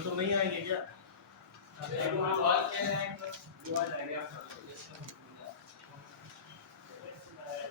में तो नहीं आएंगे क्या?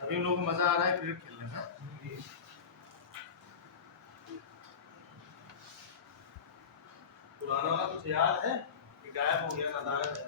अभी उन लोगों को मजा आ रहा है क्रिकेट खेलने में। पुराना वाला कुछ याद है कि गायब हो गया, नदारद है?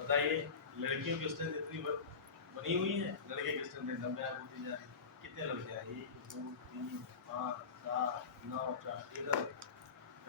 बताइए, लड़कियों की स्ट्रेंथ इतनी बनी हुई है, लड़के की स्ट्रेंथ एकदम गायब होती जा रही है। कितने लड़के हैं? 1 2 3 5 7 9 4 इधर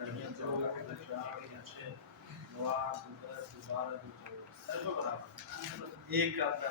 लड़कियां 2 4 6 9 8 10 12 14 सबको बराबर एक का आपका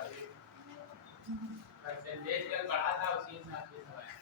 परसेंटेज कल बढ़ा था उसी हिसाब से सब आया।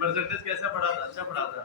परसेंटेज कैसा पढ़ा था? अच्छा पढ़ा था।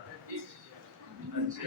अच्छा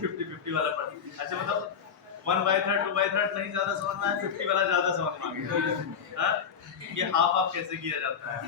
50-50 वाला पढ़ा। अच्छा मतलब 1/3 2/3 नहीं ज्यादा समझ में आया, 50 वाला ज्यादा समझ में आ गया। हाँ, ये हाफ हाफ कैसे किया जाता है?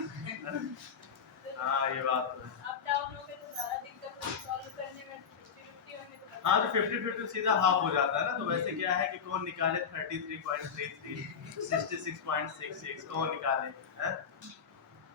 हाँ ये बात तो है। अब डाउन हो गए तो ज्यादा दिक्कत सॉल्व करने में 50-50 होंगे तो हाँ तो 50-50 सीधा हाफ हो जाता है ना। तो वैसे क्या है कि कौन निकाले 33.33 66.66 कौन निकाले हैं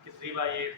कि 3/8?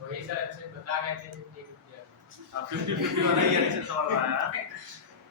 वही सर अच्छे बता गए थे 50-50। हाँ 50-50 वाला ही अच्छे समझ में आया।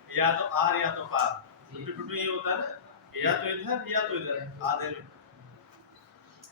या तो आर या तो पार। 50-50 ये होता है ना, या तो इधर या तो इधर आधे में।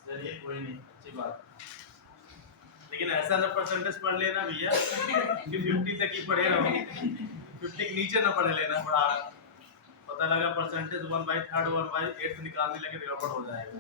चलिए कोई नहीं, अच्छी बात। लेकिन ऐसा ना परसेंटेज पढ़ लेना भैया कि 50 तक ही पढ़े रहो, 50 के नीचे ना पढ़ लेना। पढ़ा पता लगा परसेंटेज 1/3 1/8 निकालने लगे तो गड़बड़ हो जाएगा।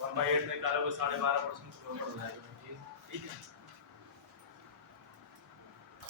1/8 निकालोगे 12.5% गड़बड़ हो जाएगा। ठीक है,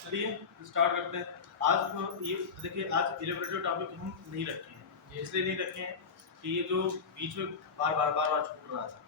चलिए स्टार्ट करते हैं। आज तो ये देखिए, आज इलेबरेटिव टॉपिक हम नहीं रखे हैं। इसलिए नहीं रखे हैं कि ये जो बीच में बार बार छूट रहा था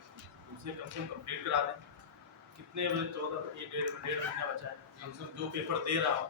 उसे कम से कम कंप्लीट करा दें। कितने बजे 14 ये डेढ़ महीना बचा है, कम से कम जो पेपर दे रहा हूँ।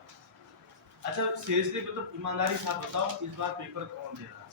अच्छा सीरियसली मतलब ईमानदारी साथ बताओ, इस बार पेपर कौन दे रहा है?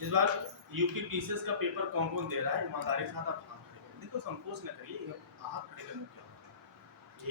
इस बार यूपी पीसीएस का पेपर कौन कौन दे रहा है? ईमानदारी के साथ आप हाथ खड़े करें। देखो संकोच न करिए, हाथ खड़े करने क्या होता है?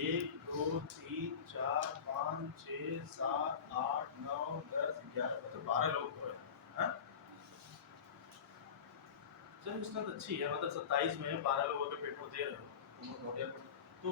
1 2 3 4 5 6 7 8 9 10 11 मतलब 12 लोग तो है। चलो इसका तो अच्छी है, मतलब 27 में 12 लोगों के पेपर दे रहे हो तो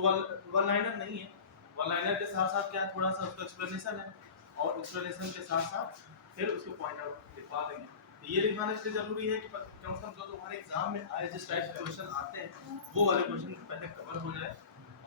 वन लाइनर नहीं है। वन लाइनर के साथ साथ क्या थोड़ा सा उसका एक्सप्लेनेशन है, और एक्सप्लेनेशन के साथ साथ फिर उसको पॉइंट आउट लिखवा देंगे। ये लिखवाना इसलिए जरूरी है कि कम से कम जो तुम्हारे एग्जाम में आए जिस टाइप के क्वेश्चन आते हैं वो वाले क्वेश्चन पहले कवर हो जाए।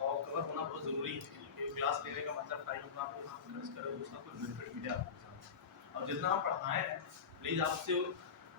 और कवर होना बहुत जरूरी है, क्योंकि क्लास लेने का मतलब टाइम अपना आपको खर्च करो, उसका कुछ बेनिफिट मिले आपको। और जितना हम पढ़ाएं हैं प्लीज आपसे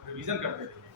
रिवीजन करते रहिए।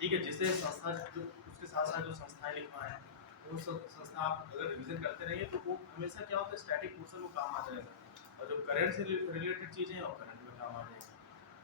ठीक है, जिससे संस्था जो उसके साथ साथ जो संस्थाएं लिखवाएं हैं वो सब संस्था आप अगर रिवीजन करते रहिए तो वो हमेशा क्या होता है, स्टैटिक पोर्शन में काम आ जाएगा, और जो करंट से रिलेटेड चीज़ें हैं वो करंट में काम आ जाएगी।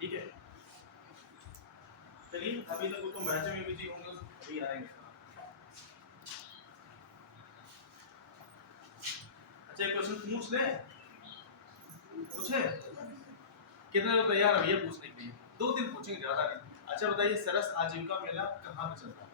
ठीक है, चलिए अभी तक तो मैच में बिजी होंगे, अभी आएंगे। अच्छा एक क्वेश्चन पूछ ले, पूछे कितने लोग तैयार है ये पूछने के लिए? 2 दिन पूछेंगे, ज़्यादा नहीं। अच्छा बताइए, सरस आजीविका मेला कहाँ पे चल रहा है?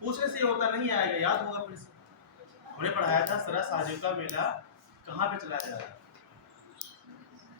पूछने से होता नहीं आएगा, याद होगा फिर से। हमने पढ़ाया था सरस आजीविका मेला कहाँ पे चलाया जा रहा है?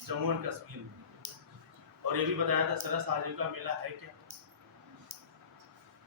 जम्मू एंड कश्मीर में। और ये भी बताया था सरस आजीविका मेला है क्या।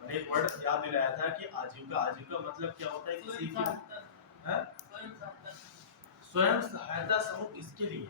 मैंने एक वर्ड याद दिलाया था कि आजीविका, आजीविका मतलब क्या होता है? किसी की स्वयं सहायता समूह किसके लिए?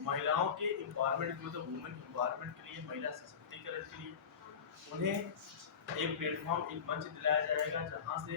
महिलाओं के एम्पावरमेंट के, मतलब वुमेन एम्पावरमेंट के लिए, महिला सशक्तिकरण के लिए उन्हें एक प्लेटफॉर्म, एक मंच दिलाया जाएगा जहां से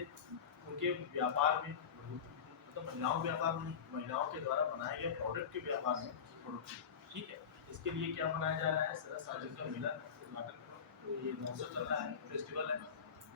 उनके व्यापार में, मतलब महिलाओं व्यापार में, महिलाओं के द्वारा बनाए गए प्रोडक्ट के व्यापार में बढ़ोतरी। ठीक है, इसके लिए क्या बनाया जा रहा है? सरस आजीविका मेला उद्घाटन। तो ये महोत्सव चल रहा है, फेस्टिवल है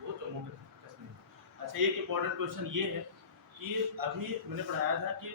वो जम्मू कश्मीर। अच्छा एक इम्पोर्टेंट क्वेश्चन ये है कि अभी मैंने पढ़ाया था कि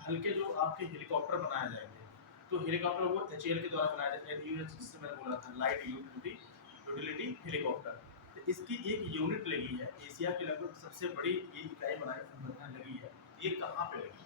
हल्के जो आपके हेलीकॉप्टर बनाए जाएंगे, तो हेलीकॉप्टर वो HAL के द्वारा बनाया जाता है, जिससे मैंने बोला था लाइट यूटिलिटी हेलीकॉप्टर। तो इसकी एक यूनिट लगी है, एशिया की लगभग सबसे बड़ी ये इकाई बनाने लगी है। ये कहाँ पे लगी?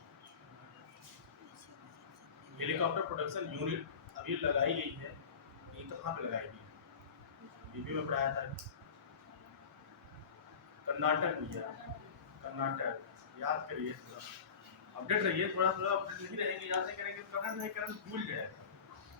हेलीकॉप्टर प्रोडक्शन यूनिट अभी लगाई गई है, ये कहाँ पे लगाई गई? बीबी में पढ़ाया था, कर्नाटक भैया, कर्नाटक। याद करिए, थोड़ा अपडेट रहिए, थोड़ा अपडेट नहीं रहेंगे, याद नहीं करेंगे, करंट भूल जाएगा,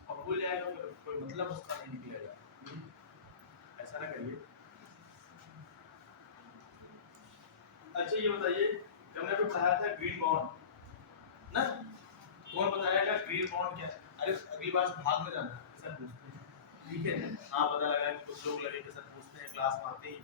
और भूल जाएगा तो कोई मतलब उसका नहीं निकलेगा। करिए। अच्छा ये बताइए, हमने अभी पढ़ाया था ग्रीन बॉन्ड ना, कौन बताएगा ग्रीन बॉन्ड क्या है? अरे अगली बार भाग में जाना सर पूछते हैं, ठीक है। हाँ पता लगा कि कुछ लोग लगे कि सर पूछते हैं क्लास में आते ही,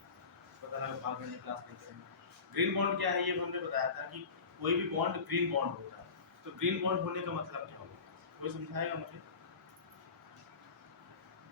पता लगा भाग में क्लास नहीं करेंगे। ग्रीन बॉन्ड क्या है ये हमने बताया था कि कोई भी बॉन्ड ग्रीन बॉन्ड होता है। तो ग्रीन बॉन्ड होने का मतलब क्या होगा, कोई समझाएगा मुझे?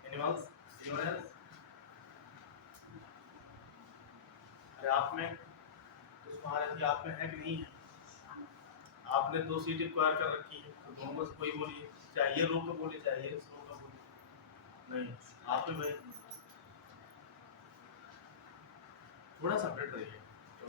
एनिमल्स, अरे आप में कुछ महारथी आप में है कि नहीं है? आपने 2 सीट एक्वायर कर रखी है, तो दोनों में से कोई बोलिए, चाहे ये रो का बोले चाहे ये रो का बोले। नहीं, आप में भाई थोड़ा सा अपडेट रहिए। तो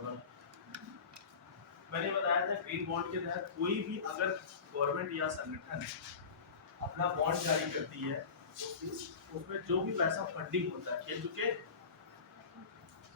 मैंने बताया था ग्रीन बॉन्ड के तहत कोई भी अगर गवर्नमेंट या संगठन अपना बॉन्ड जारी करती है तो उसमें जो भी पैसा फंडिंग होता है, खेल चुके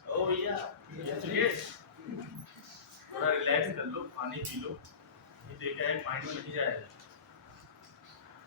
ओ भैया, खेल चुके, थोड़ा रिलैक्स कर लो, पानी पी लो, ये देखा है माइंड में नहीं जाएगा।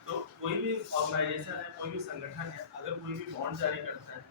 तो कोई भी ऑर्गेनाइजेशन है, कोई भी संगठन है, अगर कोई भी बॉन्ड जारी करता है,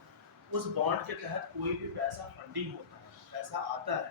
उस बॉन्ड के तहत कोई भी पैसा फंडिंग होता है, पैसा आता है,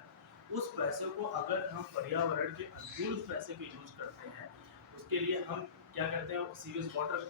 उस पैसे को अगर हम पर्यावरण के अनुकूल उस पैसे को यूज करते हैं, उसके लिए हम क्या करते हैं, सीवेज वाटर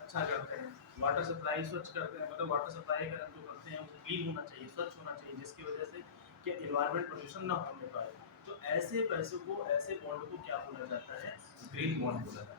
अच्छा करते हैं, वाटर सप्लाई स्वच्छ करते हैं, मतलब वाटर सप्लाई अगर हम जो करते हैं वो क्लीन होना चाहिए, स्वच्छ होना चाहिए, जिसकी वजह से कि एनवायरमेंट पोल्यूशन ना होने पाए। तो ऐसे पैसों को, ऐसे बॉन्ड को क्या बोला जाता है, ग्रीन बॉन्ड बोला जाता है,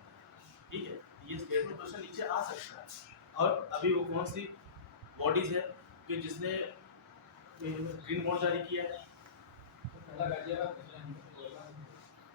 ठीक है। ये स्टेटमेंट क्वेश्चन नीचे आ सकता है। और अभी वो कौन सी बॉडीज है कि जिसने ग्रीन बॉन्ड जारी किया है?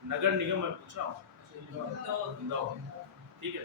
नगर निगम में पूछा हूँ, इंदौर, ठीक है,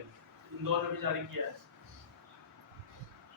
इंदौर में भी जारी किया है।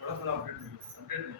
थोड़ा थोड़ा अपडेट नहीं।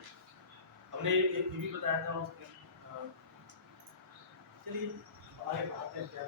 हमने एक भी बताया था उसमें। चलिए आगे बढ़ाते हैं। क्या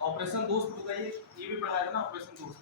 ऑपरेशन दोस्त बताइए, ये भी पढ़ाया था ना ऑपरेशन दोस्त,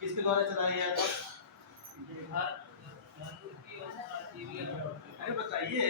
किसके द्वारा चलाया गया था? अरे बताइए,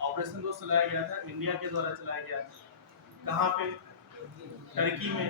ऑपरेशन दोस्त चलाया गया था, इंडिया के द्वारा चलाया गया था। कहाँ पे? टर्की में।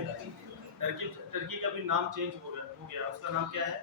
टर्की का भी नाम चेंज हो गया, उसका नाम क्या है?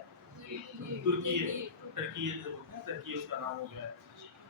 तुर्की है, टर्की उसका नाम हो गया है।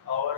और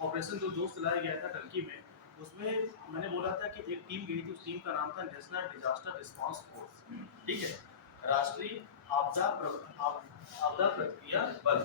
ऑपरेशन जो दोस्त चलाया गया था टर्की में, उसमें मैंने बोला था कि एक टीम गई थी, उस टीम का नाम था नेशनल डिजास्टर रिस्पांस फोर्स, ठीक है, राष्ट्रीय आपदा प्रतिक्रिया बल।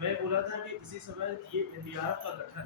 मैं बोला था कि इसी समय ये एनडीआरएफ का गठन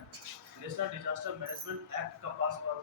नेशनल डिजास्टर मैनेजमेंट एक्ट का पास हुआ,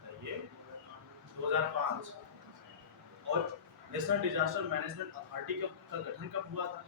बताइए 2005। और नेशनल डिजास्टर मैनेजमेंट अथॉरिटी का गठन कब हुआ था?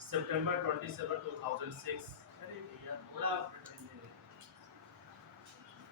सितंबर 27, 2006। अरे भैया थोड़ा अपडेट रहिए,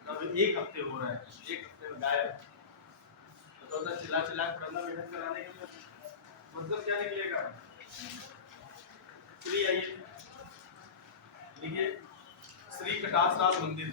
अब 1 हफ्ते हो रहा है, 1 हफ्ते में गायब। तो चिल्ला चिल्ला पढ़ना, मेहनत कराने का मतलब क्या निकलेगा? श्री आइए देखिए, श्री कटास राज मंदिर,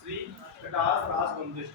श्री कटास राज मंदिर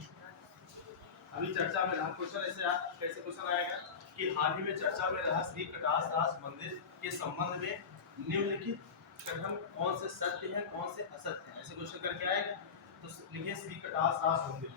अभी चर्चा में रहा। क्वेश्चन ऐसे कैसे क्वेश्चन आएगा कि हाल ही में चर्चा में रहा श्री कटास राज मंदिर के संबंध में निम्नलिखित कथन कौन से सत्य हैं, कौन से असत्य हैं, ऐसे क्वेश्चन करके आएगा। तो लिखिए श्री कटास राज मंदिर,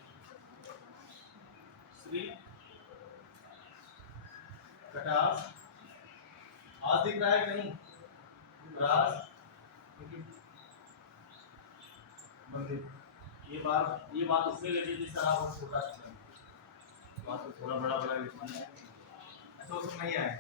श्री कटास, आज दिख रहा है कि नहीं? राज मंदिर, ये बात उसमें लगी जिस तरह वो छोटा सा बात तो थोड़ा बड़ा लिखना है, ऐसा उसमें नहीं आया,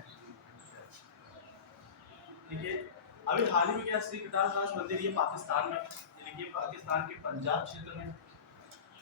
ठीक है। अभी हाल ही में क्या श्री कटास राज मंदिर, ये पाकिस्तान में, ये पाकिस्तान के पंजाब क्षेत्र में,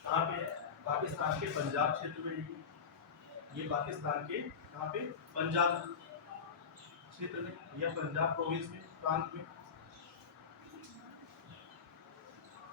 कहाँ पे? पाकिस्तान के पंजाब क्षेत्र में, ये पाकिस्तान के कहाँ पे? पंजाब क्षेत्र में या पंजाब प्रोविंस में, प्रांत में।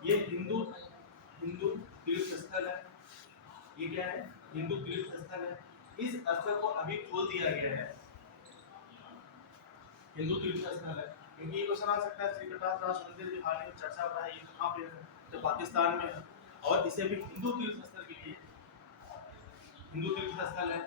ये हिंदू तीर्थ स्थल है, ये क्या है? हिंदू तीर्थ स्थल है। इस स्थल को अभी खोल दिया गया है, हिंदू तीर्थ स्थल है, क्योंकि ये क्वेश्चन आ सकता है श्री कटास राज मंदिर जो हाल ही में चर्चा हो रहा है, ये कहाँ पे है? तो पाकिस्तान में है, और इसे भी हिंदू तीर्थ स्थल के लिए, हिंदू तीर्थ स्थल है,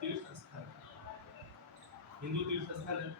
तीर्थ स्थल, हिंदू तीर्थ स्थल है।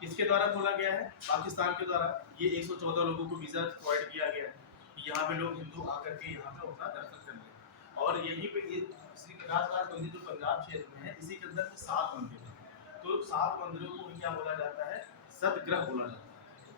किसके द्वारा खोला गया है? पाकिस्तान के द्वारा। ये 114 लोगों को वीजा प्रोवाइड किया गया है। कि यहाँ पे लोग हिंदू आकर के यहाँ पे अपना दर्शन कर लें। और यहीं पे ये श्री कैलाशनाथ मंदिर जो पंजाब क्षेत्र में है, इसी के अंदर में 7 मंदिर हैं। तो 7 मंदिरों को क्या बोला जाता है? सतग्रह बोला जाता है।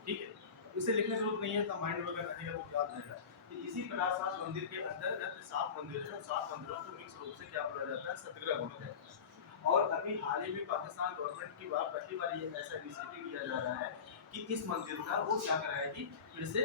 ठीक है, इसे लिखने की जरूरत नहीं है, तो माइंड में अगर रहेगा तो याद रहेगा कि इसी कैलाशनाथ मंदिर के अंतर्गत 7 मंदिर है, और 7 मंदिरों को मिक्स रूप से क्या बोला जाता है? सतग्रह बोला जाता है। और अभी हाल ही में पाकिस्तान गवर्नमेंट की बात पहली बार ये ऐसा इनिशिएटिव लिया जा रहा है कि इस मंदिर का वो क्या कराएगी, फिर से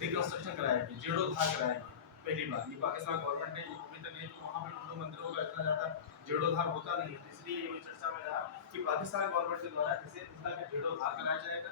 रिकंस्ट्रक्शन कराएगी, जीर्णोद्धार कराएगी। पहली बार ये पाकिस्तान गवर्नमेंट ने अभी तक नहीं, तो वहाँ पे हिंदू मंदिरों का इतना ज़्यादा जीर्णोद्धार होता नहीं है, तो इसलिए ये चर्चा में रहा कि पाकिस्तान गवर्नमेंट के द्वारा इसे इसका जीर्णोद्धार कराया जाएगा।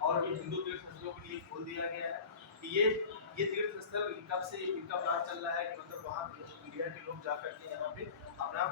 और ये हिंदू तीर्थ स्थलों के लिए खोल दिया गया है कि ये तीर्थ स्थल कब से इनका प्लान चल रहा है कि मतलब वहाँ इंडिया के लोग जा करके यहाँ पे अपना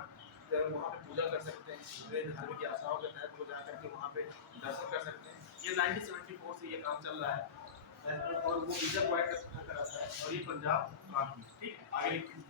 वहाँ पे पूजा कर सकते हैं, धर्म की आस्थाओं के तहत वो जा करके वहाँ पे दर्शन कर सकते हैं। ये 1974 से ये काम चल रहा है, और वो वीजा प्रोवाइड कराता है, और ये पंजाब प्रांत में। ठीक, आगे लिखिए,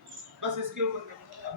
बस इसके ऊपर नहीं। अब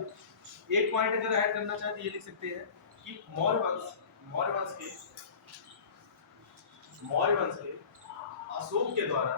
एक पॉइंट अगर ऐड करना चाहे तो ये लिख सकते हैं कि मौर्य वंश के अशोक के द्वारा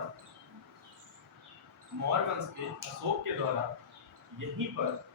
यहीं पर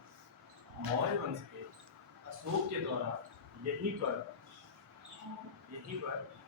मौर्य वंश के अशोक के द्वारा यहीं पर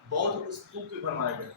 बौद्ध स्तूप भी बनवाया गया।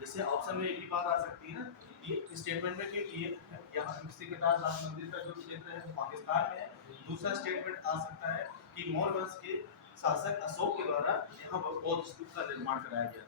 जैसे ऑप्शन में एक ही बात आ सकती है ना, ये स्टेटमेंट में कि ये यहाँ श्री कैलाशनाथ मंदिर का जो क्षेत्र है वो पाकिस्तान में है। दूसरा स्टेटमेंट आ सकता है कि मौर्य वंश के शासक अशोक के द्वारा यहाँ पर बौद्ध स्तूप का निर्माण कराया गया।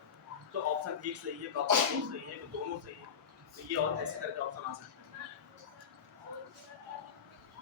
तो ऑप्शन 1 सही है, ऑप्शन 2 सही है, तो दोनों सही है, तो ये और ऐसे करके ऑप्शन आ सकते हैं।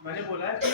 मैंने बोला है कि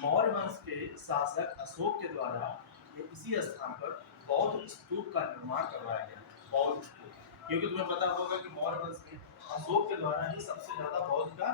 मौर्य वंश के शासक अशोक के द्वारा इसी स्थान पर बौद्ध स्तूप का निर्माण करवाया गया। बौद्ध स्तूप, क्योंकि तुम्हें पता होगा कि मौर्य वंश के अशोक के द्वारा ही सबसे ज्यादा बौद्ध का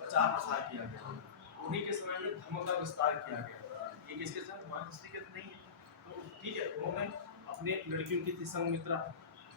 प्रचार प्रसार किया गया, उन्हीं के समय में धर्म का विस्तार किया गया। ये किसके साथ? हमारे हिस्ट्री के नहीं है, तो ठीक है, उन्होंने अपने लड़की उनकी थी संघमित्रा,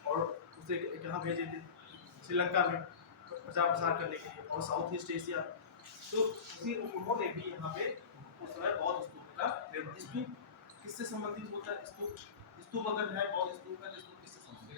और उसे कहाँ भेजे थे? श्रीलंका में प्रचार प्रसार करने के लिए, और साउथ ईस्ट एशिया। तो उन्होंने भी यहाँ पे उस समय बौद्ध स्तूप का स्तूप किससे संबंधित होता है? स्तूप अगर है बौद्ध स्तूप का, स्तूप किससे संबंधित?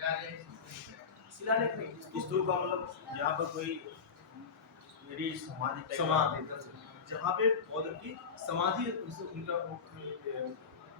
शिलालेख नहीं, स्तूप का मतलब यहाँ पर कोई मेरी समाधि जहाँ पे बौद्ध की समाधि उनका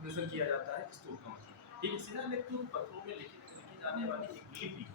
दर्शन किया जाता है, स्तूप का मतलब। ठीक है, शिलालेख तो पत्थरों में लिखी जाने वाली एक लिपि है,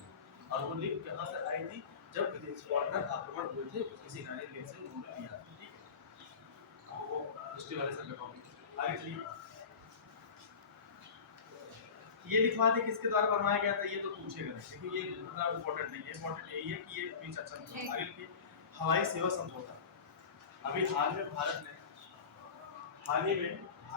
और वो लिपि कहाँ से आई थी? जब विदेशी फॉरेनर आक्रमण हुए थे, किसी नानी लेख से उन्होंने लिया। ठीक है, वो हिस्ट्री वाले सर का टॉपिक। आगे चलिए, ये लिखवा दे किसके द्वारा बनवाया गया था, ये तो पूछेगा नहीं, क्योंकि ये इतना इम्पोर्टेंट नहीं है। इम्पोर्टेंट यही है कि ये बीच अच्छा नहीं। आगे लिखिए, हवाई सेवा समझौता। अभी हाल ही में भारत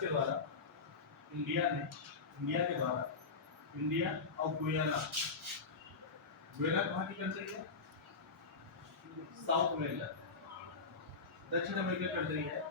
के द्वारा इंडिया और गुयाना कहाँ की कंट्री है? साउथ अमेरिका, दक्षिण अमेरिका कंट्री है।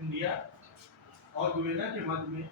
इंडिया और गुयाना के मध्य में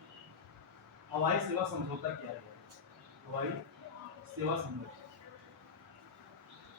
हवाई सेवा समझौता किया गया। हवाई सेवा समझौता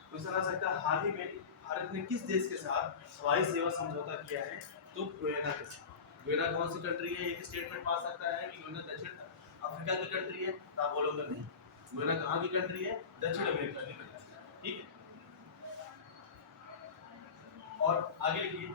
क्वेश्चन आ सकता है, हाल ही में भारत ने किस देश के साथ हवाई सेवा समझौता किया है? तो गुयाना के साथ। गुयाना कौन सी कंट्री है? एक स्टेटमेंट पा सकता है कि गुयाना दक्षिण अफ्रीका की कंट्री है, तो आप बोलोगे नहीं। गुयाना कहाँ की कंट्री है? दक्षिण अमेरिका की कंट्री। ठीक है, और आगे लिखिए,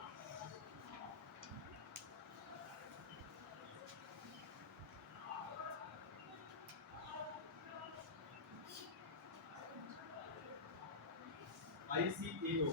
ICAO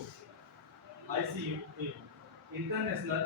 international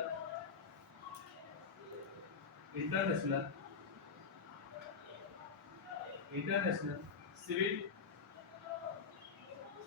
civil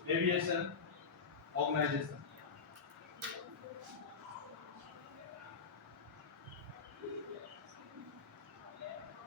aviation organisation.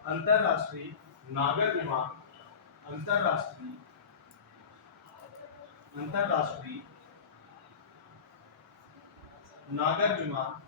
अंतरराष्ट्रीय नागर विमान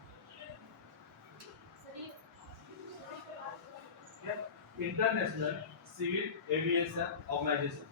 इंटरनेशनल सिविल एविएशन ऑर्गेनाइजेशन।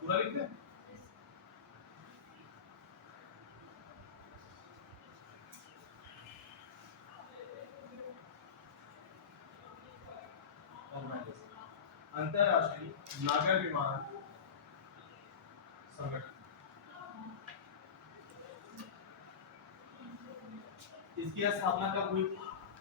पूरा लिख दें? अंतरराष्ट्रीय नागर विमान संगठन। इसकी स्थापना कब हुई?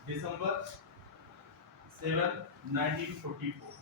दिसंबर 7, 1944।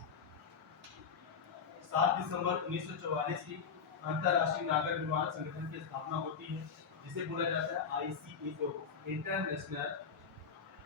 7 दिसंबर 1944 की अंतर्राष्ट्रीय नागर विमान संगठन की स्थापना होती है, जिसे बोला जाता है ICAO, international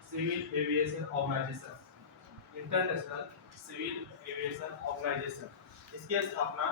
civil aviation organisation. International civil aviation organisation. इसकी स्थापना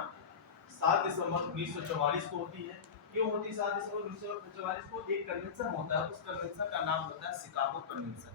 7 दिसंबर 1944 को होती है। क्यों होती है 7 दिसंबर 1944 को? एक कन्वेंशन होता है, उस कन्वेंशन का नाम होता है शिकागो कन्वेंशन।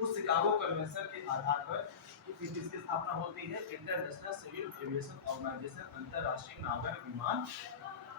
उस शिकागो कन्वेंशन के आधार पर इसकी स्थापना होती है, इंटरनेशनल सिविल एविएशन ऑर्गेनाइजेशन, अंतर्राष्ट्रीय नागर विमान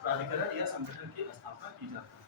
प्राधिकरण या संगठन की स्थापना की जाती है।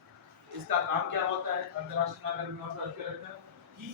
इसका काम क्या होता है? अंतर्राष्ट्रीय नागर विमान प्राधिकरण का कि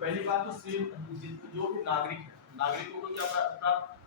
पहली बात तो जो भी नागरिक है, नागरिकों को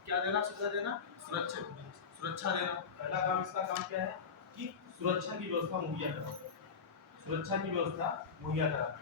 क्या देना? सुविधा देना, सुरक्षा देना। पहला काम इसका काम क्या है कि सुरक्षा की व्यवस्था मुहैया कराना। सुरक्षा की व्यवस्था मुहैया कराना।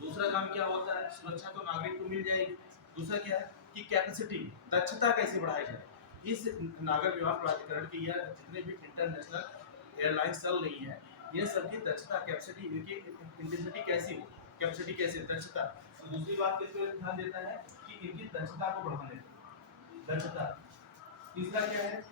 दूसरा काम क्या होता है? सुरक्षा तो नागरिक को मिल जाएगी। दूसरा क्या है कि कैपेसिटी, दक्षता कैसे बढ़ाई जाए। इस नागर विमान प्राधिकरण की या जितने भी इंटरनेशनल एयरलाइंस चल रही है, ये सबकी दक्षता, कैपेसिटी, इनकी इंटेंसिटी कैसी हो, कैपेसिटी कैसी, दक्षता। और दूसरी बात किस पे ध्यान देता है कि इनकी दक्षता को बढ़ाने, दक्षता। तीसरा क्या है?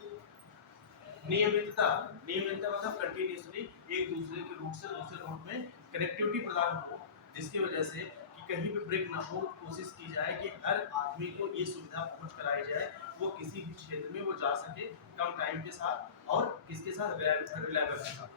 नियमितता। नियमितता मतलब कंटिन्यूअसली एक दूसरे के रूट से दूसरे रूट में कनेक्टिविटी प्रदान हो, जिसकी वजह से कि कहीं भी ब्रेक ना हो। कोशिश की जाए कि हर आदमी को ये सुविधा पहुंच कराई जाए, वो किसी भी क्षेत्र में वो जा सके कम टाइम के साथ और किसके साथ, रिलायबल के साथ।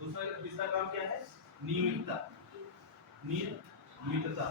दूसरा तीसरा काम क्या है? नियमितता। नियमितता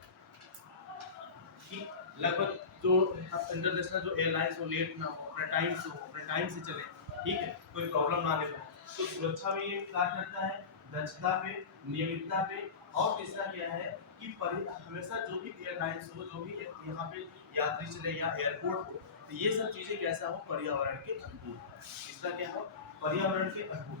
कि लगभग जो इंटरनेशनल जो एयरलाइंस हो लेट ना हो, अपने टाइम से हो, अपने टाइम से चले, ठीक है, कोई प्रॉब्लम ना आने पाए। तो सुरक्षा में ये कार्य करता है, दक्षता पे, नियमितता पे। और तीसरा क्या है कि हमेशा जो भी एयरलाइंस हो, जो भी यहाँ पे यात्री चले या एयरपोर्ट हो, तो ये सब चीजें कैसा हो? पर्यावरण के अनुकूल। तीसरा क्या हो? पर्यावरण के अनुकूल।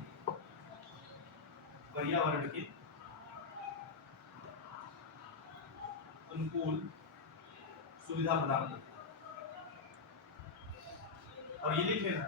पर्यावरण के अनुकूल सुविधा प्रदान करता है। और ये लिख लेना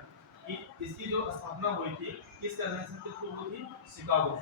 कि इसकी जो स्थापना हुई थी किस कन्वेंशन के थ्रू हुई थी? Chicago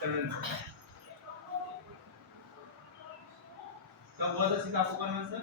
convention. कब हुआ था शिकागो कन्वेंशन?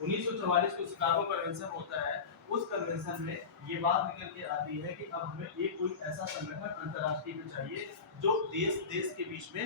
1944 को शिकागो कन्वेंशन होता है। उस कन्वेंशन में ये बात निकल के आती है कि अब हमें एक कोई ऐसा संगठन अंतर्राष्ट्रीय में चाहिए जो देश के बीच में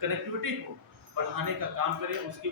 कनेक्टिविटी को बढ़ाने का काम करे, उसके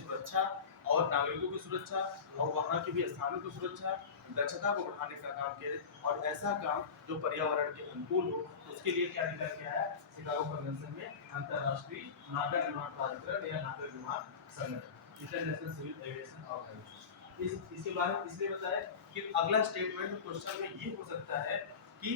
सुरक्षा और नागरिकों की सुरक्षा और वहाँ के भी स्थानों की सुरक्षा, दक्षता को बढ़ाने का काम करे, और ऐसा काम जो पर्यावरण के अनुकूल हो। उसके लिए क्या निकल के आया? शिकागो कन्वेंशन में अंतर्राष्ट्रीय नागर विमान प्राधिकरण या नागर विमान संगठन, इंटरनेशनल सिविल एविएशन ऑर्गेनाइजेशन। इसके बारे में इसलिए बताया कि अगला स्टेटमेंट क्वेश्चन में ये हो सकता है कि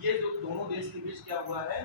ये जो दोनों देश के बीच क्या हुआ है?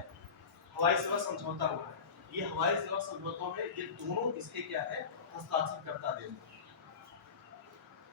हवाई सेवा समझौता हुआ है। ये हवाई सेवा समझौतों में ये दोनों इसके क्या है? हस्ताक्षर करता देश,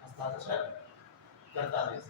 हस्ताक्षर करता देश।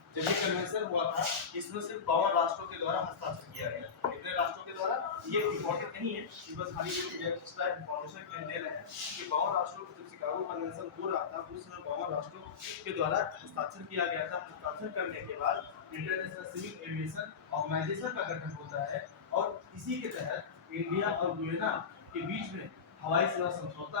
जब ये कन्वेंशन हुआ था, इसमें सिर्फ 52 राष्ट्रों के द्वारा हस्ताक्षर किया गया। कितने राष्ट्रों के द्वारा? ये इंपॉर्टेंट नहीं है, बस खाली एक्स्ट्रा इंफॉर्मेशन के लिए दे रहे हैं कि 52 राष्ट्रों को जब शिकागो कन्वेंशन हो रहा था, उस समय 52 राष्ट्रों के द्वारा हस्ताक्षर किया गया था। हस्ताक्षर करने के बाद इंटरनेशनल सिविल एविएशन ऑर्गेनाइजेशन का गठन होता है, और इसी के तहत इंडिया और गुयाना के बीच में हवाई सेवा समझौता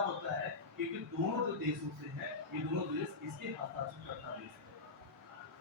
होता है, क्योंकि दोनों जो देश होते हैं, ये दोनों देश इसके हस्ताक्षर करता देश है।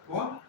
कौन?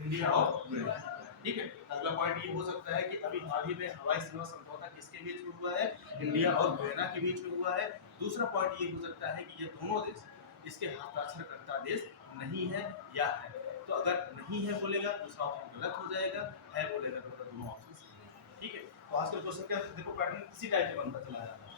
इंडिया और गुयाना। ठीक है। अगला पॉइंट ये हो सकता है कि अभी हाल ही में हवाई सेवा समझौता किसके बीच में हुआ है? इंडिया और गुयाना के बीच में हुआ है। दूसरा पॉइंट ये हो सकता है कि ये दोनों देश इसके हस्ताक्षर करता देश नहीं है या है। तो अगर नहीं है बोलेगा तो उसका ऑप्शन गलत हो जाएगा, है बोलेगा तो दोनों ऑप्शन सही है। ठीक है। तो आज का क्वेश्चन क्या देखो, पैटर्न इसी टाइप का बनता चला जाता है।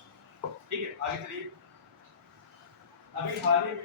ठीक है, आगे चलिए। अभी हाल ही में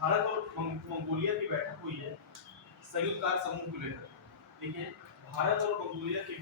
भारत और मंगोलिया की बैठक हुई है संयुक्त कार्य समूह को लेकर। देखिए, भारत और मंगोलिया के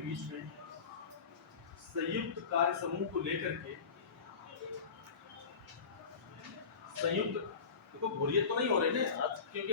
बीच में संयुक्त कार्य समूह को लेकर के संयुक्त, देखो बोरियत तो नहीं हो रही ना आज, क्योंकि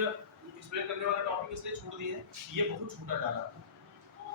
एक्सप्लेन करने वाला टॉपिक इसलिए छोड़ दिए, ये बहुत छोटा डाला।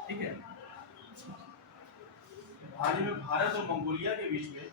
ठीक है। हाल ही में भारत और मंगोलिया के बीच में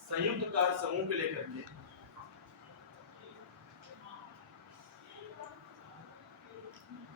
संयुक्त कार्य समूह को लेकर के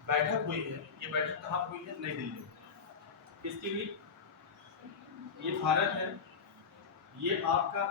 बैठक हुई है। ये बैठक कहाँ हुई है? नई दिल्ली में। किसके लिए? ये भारत है, ये आपका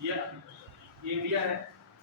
ये इंडिया है,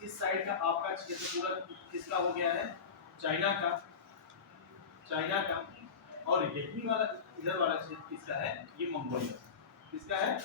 इस साइड का आपका क्षेत्र पूरा किसका हो गया है? चाइना का। और यही वाला इधर वाला क्षेत्र किसका है? ये मंगोलिया। किसका है?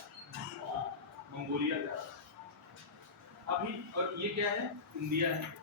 मंगोलिया का। अभी और ये क्या है? इंडिया है।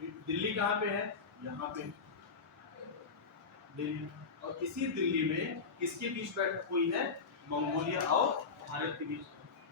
दिल्ली कहाँ पे है? यहाँ पे दिल्ली। और इसी दिल्ली में किसके बीच बैठक हुई है? मंगोलिया और भारत के बीच।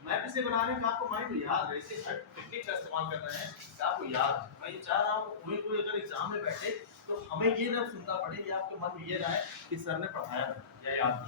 मैप इसे बनाने का आपको माइंड याद है, इसे हर टेक्निक का इस्तेमाल कर रहे हैं कि आपको याद। मैं ये चाह रहा हूँ कोई अगर एग्जाम में बैठे तो हमें ये ना सुनना पड़े या आपके मन में ये रहे कि सर ने पढ़ाया है या याद है।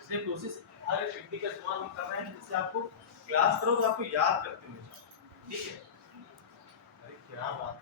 इसलिए कोशिश हर टेक्निक का इस्तेमाल हम कर रहे हैं जिससे आपको क्लास करो तो आपको याद करते हुए जाओ। ठीक है? अरे क्या बात,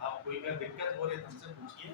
आप कोई अगर दिक्कत हो रही है तो हमसे पूछिए।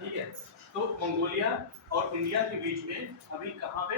ठीक है, तो मंगोलिया और इंडिया के बीच में अभी कहाँ पे?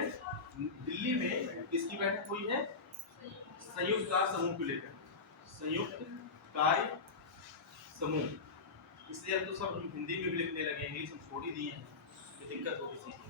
दिल्ली में किसकी बैठक हुई है? संयुक्त कार्य समूह को लेकर। संयुक्त कार्य समूह, इसलिए अब तो सब हिंदी में भी लिखने लगे, इंग्लिश हम छोड़ ही दिए हैं, ये दिक्कत होगी सीखने।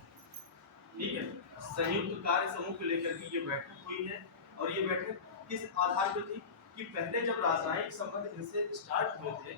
ठीक है, संयुक्त कार्य समूह को लेकर की ये बैठक हुई है। और ये बैठक किस आधार पर थी? कि पहले जब राजनयिक संबंध इनसे स्टार्ट हुए थे,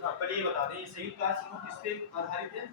पहले ये बता दें, संयुक्त कार्य समूह किस पे आधारित है?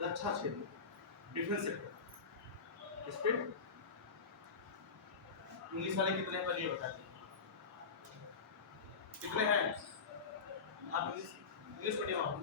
रक्षा क्षेत्र, डिफेंस सेक्टर। इस पे इंग्लिश वाले कितने हैं पहले ये बता दें, कितने हैं? आप इंग्लिश मीडियम आप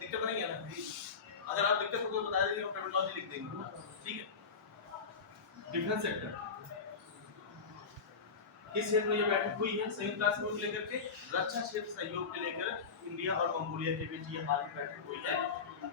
दिक्कत नहीं है ना? अगर आप दिक्कत हो तो बता दीजिए, हम टर्मिनोलॉजी लिख देंगे। ठीक है, डिफेंस सेक्टर किस क्षेत्र में ये बैठक हुई है? संयुक्त राष्ट्र को लेकर के रक्षा क्षेत्र सहयोग को लेकर इंडिया और मंगोलिया के बीच ये हाल ही बैठक हुई है।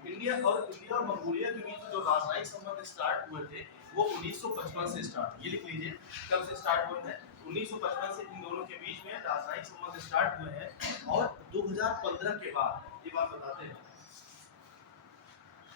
इंडिया और मंगोलिया के बीच जो राजनयिक संबंध स्टार्ट हुए थे वो 1955 से स्टार्ट, ये लिख लीजिए कब से स्टार्ट हुए हैं? 1955 से इन दोनों के बीच में राजनयिक संबंध स्टार्ट हुए हैं। और 2015 के बाद ये बात बताते हैं,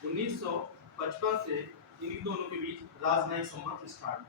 1955 से इन दोनों के बीच राजनयिक संबंध स्टार्ट।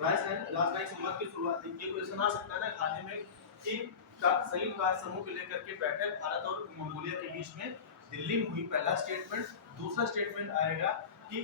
राजनयिक संबंध की शुरुआत ये क्वेश्चन आ सकता है ना खाने में कि संयुक्त कार्य समूह को लेकर के बैठक भारत और मंगोलिया के बीच में दिल्ली में हुई। पहला स्टेटमेंट। दूसरा स्टेटमेंट आएगा कि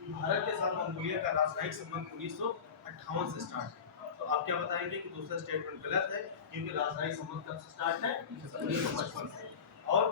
भारत के साथ मंगोलिया का राजनयिक संबंध 1958 से स्टार्ट है। तो आप क्या बताएंगे कि दूसरा स्टेटमेंट गलत है, क्योंकि राजनयिक संबंध कब से स्टार्ट है? 1955 से। और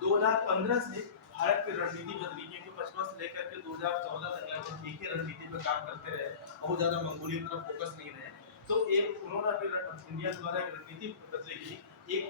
2015 से भारत की रणनीति बदली, क्योंकि 55 से लेकर के 2014 तक लगभग एक ही रणनीति पर काम करते रहे, बहुत ज्यादा मंगोलिया की तरफ फोकस नहीं रहे। तो एक उन्होंने इंडिया द्वारा एक रणनीति बदलेगी। एक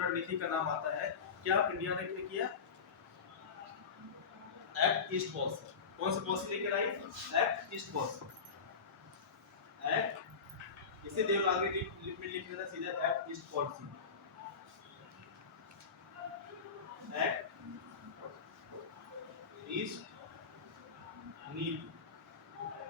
रणनीति का नाम आता है, क्या इंडिया ने क्या किया? Act east policy. कौन सी पॉलिसी लेकर आई? Act east policy. एक्ट, इसे देवनागरी लिपि में लिख देना सीधा, act east policy. Act east नीति,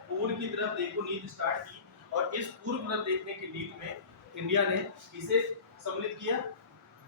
पूर्व की तरफ देखो नीति स्टार्ट की। और इस पूर्व तरफ देखने की नीति में इंडिया ने इसे सम्मिलित किया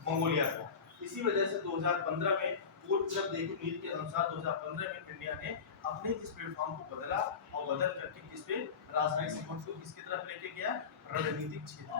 मंगोलिया को। इसी वजह से 2015 में पूर्व तरफ देखो नीति के अनुसार 2015 में इंडिया ने अपने इस प्लेटफॉर्म को बदला और बदल करके जिस पे राजनयिक संबंध को किसकी तरफ लेके गया? रणनीतिक क्षेत्र,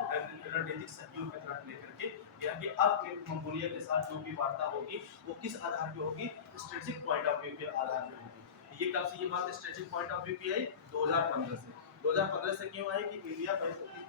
रणनीतिक सहयोग की तरफ लेकर के गया कि अब मंगोलिया के साथ जो भी वार्ता होगी वो किस आधार पे होगी? स्ट्रेटेजिक पॉइंट ऑफ व्यू के आधार पे होगी। ये कब से ये बात स्ट्रेटेजिक पॉइंट ऑफ व्यू की आई? 2015 से। 2015 से क्यों आई कि इंडिया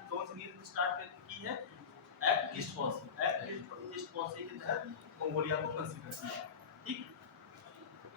कौन सी नीति स्टार्ट की है? Act east policy. Act east policy के तहत मंगोलिया को कंसीडर किया। ठीक,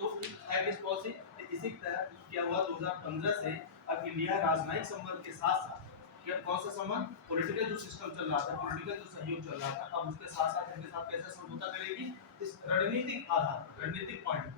तो एक्ट ईस्ट पॉलिसी इसी तहत क्या हुआ? 2015 से अब इंडिया राजनयिक संबंध के साथ साथ क्या कौन सा संबंध? पॉलिटिकल जो सिस्टम चल रहा था, पॉलिटिकल जो सहयोग चल रहा था, अब उसके साथ साथ इनके साथ कैसे समझौता करेगी? इस रणनीतिक आधार, रणनीतिक पॉइंट,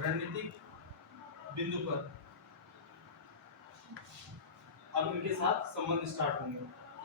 रणनीतिक बिंदु पर अब इनके साथ संबंध स्टार्ट होंगे।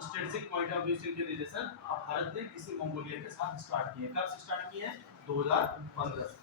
स्ट्रेटेजिक पॉइंट ऑफ व्यू से इनके रिलेशन अब भारत ने किसी मंगोलिया के साथ स्टार्ट किए। कब से स्टार्ट किए हैं? 2015 से।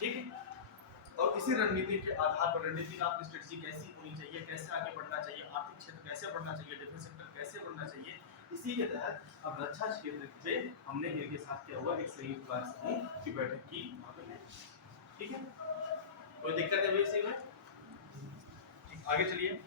ठीक है। और इसी रणनीति के आधार पर रणनीति का आपकी स्ट्रेटजी कैसी होनी चाहिए, कैसे आगे बढ़ना चाहिए, आर्थिक क्षेत्र कैसे बढ़ना चाहिए, डिफेंस सेक्टर कैसे बढ़ना चाहिए, इसी के तहत अब रक्षा क्षेत्र पे हमने इनके साथ क्या हुआ, एक संयुक्त कार्य समूह की बैठक की वहाँ पे। ठीक है, कोई दिक्कत है भाई इसी में? आगे चलिए,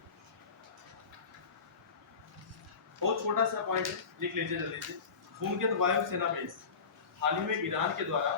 बहुत छोटा सा पॉइंट लिख लीजिए जल्दी से। भूमिगत वायु सेना बेस हाल ही में ईरान के द्वारा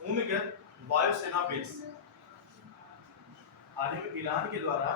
भूमिगत वायुसेना बेस, हाल ही में ईरान के द्वारा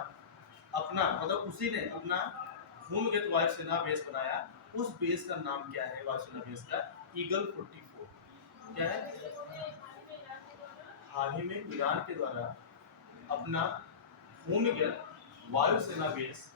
अपना मतलब उसी ने अपना भूमिगत वायुसेना बेस बनाया। उस बेस का नाम क्या है? वायुसेना बेस का ईगल 44। क्या है? हाल ही में ईरान के द्वारा अपना भूमिगत वायुसेना बेस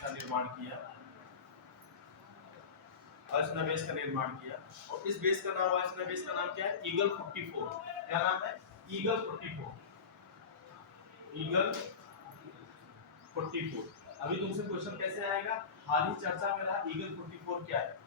का निर्माण किया, वायुसेना बेस का निर्माण किया। और इस बेस का नाम, वायुसेना बेस का नाम क्या है? ईगल 44। क्या नाम है? ईगल 44। ईगल 44। अभी तुमसे क्वेश्चन कैसे आएगा? हाल ही चर्चा में रहा ईगल 44 क्या है?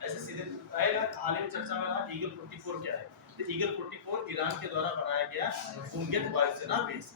ऐसे सीधे आएगा, हाल ही चर्चा में रहा ईगल 44 क्या है? तो ईगल 44 ईरान के द्वारा बनाया गया भूमिगत वायुसेना बेस।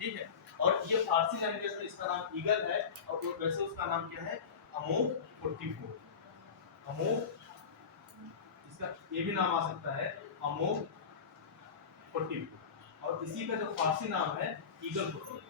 ठीक है, और ये फारसी लैंग्वेज में इसका नाम ईगल है, और वैसे उसका नाम क्या है? अमोघ 44। अमोघ, इसका ये भी नाम आ सकता है अमोघ 44, और इसी का जो फारसी नाम है ईगल 44,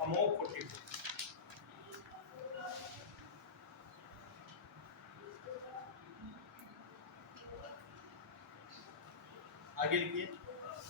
अमोघ 44। आगे लिखिए,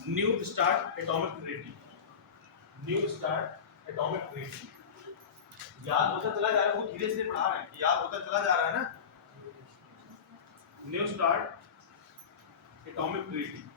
new start atomic treaty. New start atomic treaty याद होता चला जा रहा है, वो धीरे धीरे पढ़ा रहे हैं, याद होता चला जा रहा है ना। न्यू स्टार्ट एटॉमिक ट्रीटी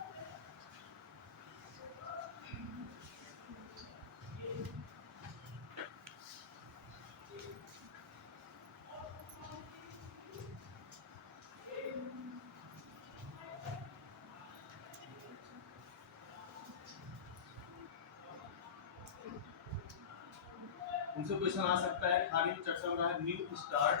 उनसे क्वेश्चन आ सकता है, हाल ही चर्चा में रहा है न्यू स्टार्ट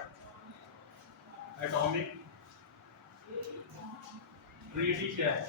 एटॉमिक ट्रीटी क्या है?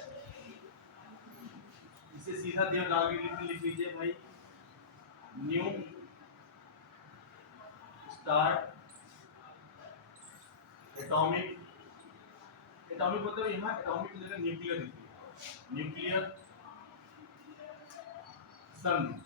इसे सीधा देवनागरी लिपि लिख लीजिए भाई, न्यू स्टार्ट एटॉमिक, एटॉमिक मतलब यहाँ एटॉमिक की जगह न्यूक्लियर लिखिए, न्यूक्लियर संधि।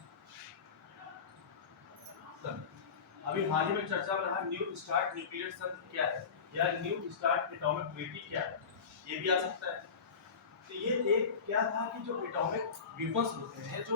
अभी हाल ही में चर्चा में रहा न्यू स्टार्ट न्यूक्लियर संधि क्या है, या न्यू स्टार्ट एटॉमिक ट्रीटी क्या है, ये भी आ सकता है। तो ये एक क्या था कि जो एटॉमिक वेपन्स होते हैं, जो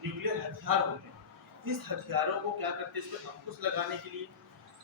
न्यूक्लियर हथियार होते हैं, इस हथियारों को क्या करते हैं, इस पर अंकुश लगाने के लिए,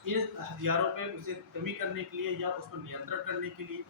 इन हथियारों पे उसे कमी करने के लिए या उसको नियंत्रण करने के लिए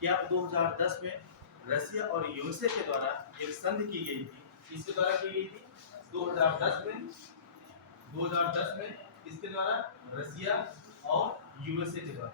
क्या 2010 में रसिया और यूएसए के द्वारा एक संधि की गई थी। इसके द्वारा की गई थी 2010 में इसके द्वारा रसिया और यूएसए के द्वारा।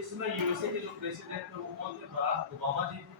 इसमें यूएसए के जो प्रेसिडेंट थे वो कौन थे? बराक ओबामा जी थे,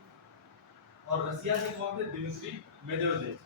और रसिया के कौन थे? Dmitry Medvedev.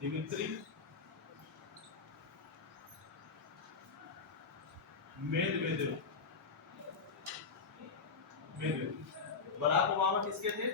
Dmitry Medvedev. Barack Obama किसके थे?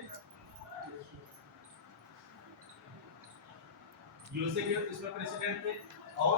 यूएसए के इसमें प्रेसिडेंट थे, और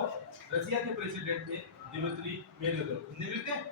रसिया के प्रेसिडेंट थे दिमित्री मेदवेदेव। हिंदी लिखते हैं?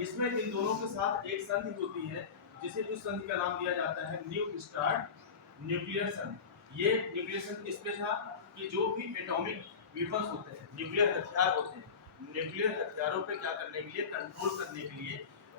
इसमें इन दोनों के साथ एक संधि होती है, जिसे उस संधि का नाम दिया जाता है न्यू स्टार्ट न्यूक्लियर संधि। ये न्यूक्लियर संधि इसमें था कि जो भी एटॉमिक वेपन्स होते हैं, न्यूक्लियर हथियार होते हैं, न्यूक्लियर हथियारों पे क्या करने के लिए, कंट्रोल करने के लिए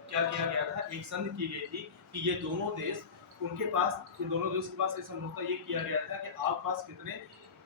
क्या किया गया था, एक संधि की गई थी कि ये दोनों देश, उनके पास, इन दोनों देशों के पास एक समझौता ये किया गया था कि आपके पास कितने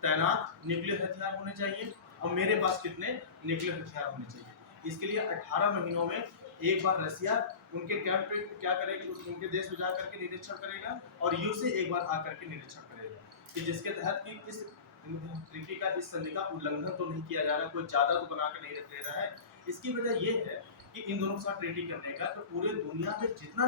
तैनात न्यूक्लियर हथियार होने चाहिए और मेरे पास कितने न्यूक्लियर हथियार होने चाहिए। इसके लिए 18 महीनों में एक बार रसिया उनके कैंप पे क्या करेगी, उनके देश में जाकर के निरीक्षण करेगा और यूएसए एक बार आकर के निरीक्षण करेगा, कि जिसके तहत कि इस ट्रीटी का, इस संधि का उल्लंघन तो नहीं किया जा रहा, कोई ज्यादा तो बना के नहीं दे रहा है। इसकी वजह ये है कि इन दोनों के साथ ट्रीटी करने का तो पूरे दुनिया में जितना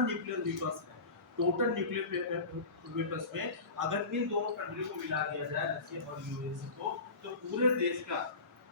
न्यूक्लियर वीपन्स है, टोटल न्यूक्लियर वेपन्स में अगर इन दोनों कंट्री को मिला दिया जाए, रशिया और यूएसए को, तो पूरे देश का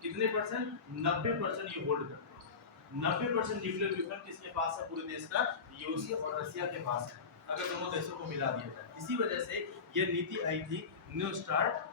कितने परसेंट, 90% ये होल्ड करते हैं। 90% न्यूक्लियर वेपन किसके पास है पूरे देश का, यूएसए और रशिया के पास है, अगर दोनों देशों को मिला दिया जाए। इसी वजह से ये नीति आई थी, न्यू स्टार्ट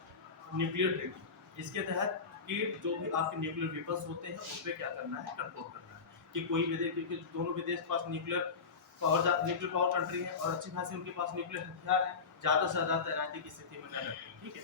न्यूक्लियर ट्रीटी। इसके तहत कि जो भी आपके न्यूक्लियर वेपन्स होते हैं उस पर क्या करना है, कंट्रोल करना है, कि कोई भी देश, क्योंकि दोनों भी देश के पास न्यूक्लियर पावर कंट्री है और अच्छी खासी उनके पास न्यूक्लियर हथियार है, ज्यादा से ज्यादा तैनाती की स्थिति में न रखें। ठीक है,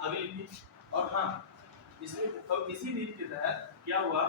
आगे लिखिए। और हाँ, इसमें तो इसी नीति के तहत क्या हुआ,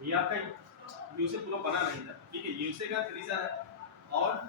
ये आपका यूसे पूरा बना नहीं था। ठीक है, यूसे का रीजन है और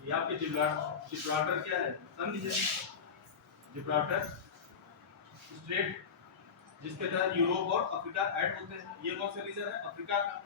ये आपके जिब्राल्टर क्या है, संधि है, जिब्राल्टर स्ट्रेट, जिसके तहत यूरोप और अफ्रीका ऐड होते हैं। ये कौन सा रीजन है, अफ्रीका का।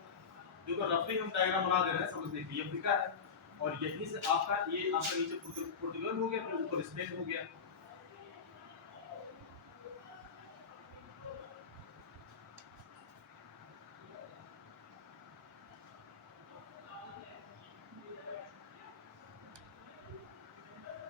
देखो रफली हम डायग्राम बना दे रहे हैं, समझने के लिए अफ्रीका है और यहीं से आपका ये आपका नीचे पुर्तगाल हो गया, फिर ऊपर स्पेन हो गया।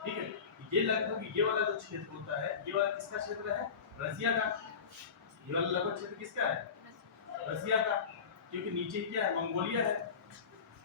ठीक है, ये लगभग ये वाला जो क्षेत्र होता है, ये वाला किसका क्षेत्र है, रसिया का। ये वाला लगभग क्षेत्र किसका है, रसिया का, क्योंकि नीचे क्या है, मंगोलिया है,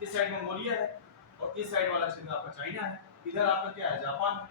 इस साइड मंगोलिया है और इस साइड वाला क्षेत्र आपका चाइना है, इधर आपका क्या है, जापान है।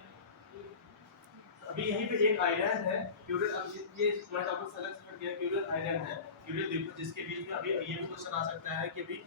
अभी यहीं पे एक आइलैंड है क्यूरिल, अब ये पॉइंट आपको सेलेक्ट कर दिया, क्यूरिल आइलैंड है, क्यूरिल द्वीप, जिसके बीच में अभी ये भी क्वेश्चन आ सकता है कि अभी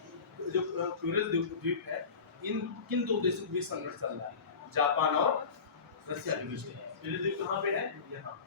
जो क्यूरिल द्वीप है, इन किन दो देशों के बीच संघर्ष चल रहा है, जापान और रसिया के बीच में। क्यूरिल द्वीप कहाँ पे है, यहाँ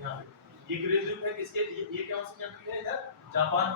यहाँ पे ये क्यूरिल द्वीप है, किसके, ये क्या सी कंट्री है इधर, जापान,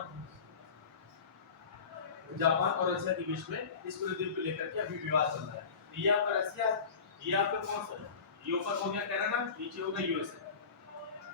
जापान और रशिया के बीच में इस क्यूरिल द्वीप को लेकर के अभी विवाद चल रहा है। ये आपका रसिया है, ये आपका कौन सा है, ये ऊपर हो गया कनाडा, नीचे हो गया यूएसए।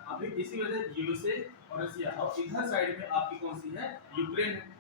अभी इसी वजह यूएसए और रसिया, और इधर साइड में आपकी कौन सी है, यूक्रेन है।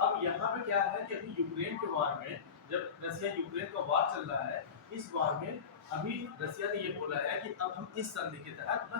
अब यहाँ पे क्या है कि अभी यूक्रेन के वार में, जब रसिया यूक्रेन का वार चल रहा है, इस वार में अभी रसिया ने ये बोला है कि अब हम इस संधि के तहत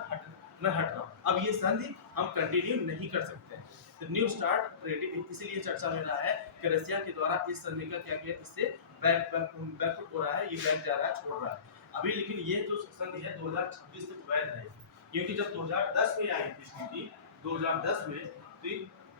मैं हट रहा हूँ, अब ये संधि हम कंटिन्यू नहीं कर सकते हैं। तो न्यू स्टार्ट ट्रीटी इसीलिए चर्चा में रहा है कि रसिया के द्वारा इस संधि का क्या किया, इससे बैकफुट हो रहा है, ये बैक जा रहा है, छोड़ रहा है अभी। लेकिन ये जो संधि है 2026 तक वैध है, क्योंकि जब 2010 में आई थी नीति, 2010 में, तो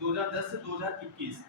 2010 से 2021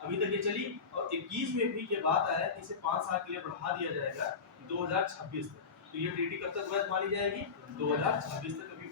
अभी तक ये चली, और 21 में भी ये बात आया कि इसे 5 साल के लिए बढ़ा दिया जाएगा 2026 तक। तो ये ट्रीटी कब तक वैध मानी जाएगी, 2026 तक अभी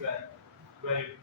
वैलिड।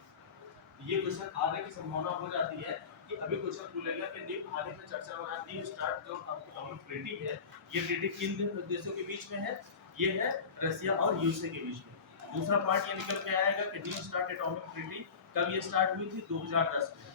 ये क्वेश्चन आने की संभावना हो जाती है कि अभी क्वेश्चन पूछेगा कि न्यू हाल ही में चर्चा हो रहा है, न्यू स्टार्ट जो आपकी ट्रीटी है, ये ट्रीटी किन देशों के बीच में है, ये है रसिया और यूएसए के बीच में। दूसरा पार्ट ये निकल के आएगा कि न्यू स्टार्ट एटॉमिक ट्रीटी कब ये स्टार्ट हुई थी, 2010 में।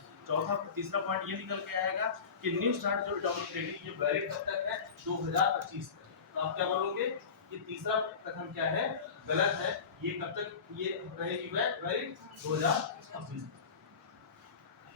तीसरा पॉइंट ये निकल के आएगा कि न्यू स्टार्ट जो एटॉमिक ट्रीटी ये वैलिड कब तक है, 2025 तक। तो आप क्या बोलोगे कि तीसरा कथन क्या है, गलत है, ये कब तक ये रहेगी वैलिड, 2026।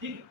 ठीक,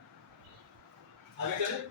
आगे चले।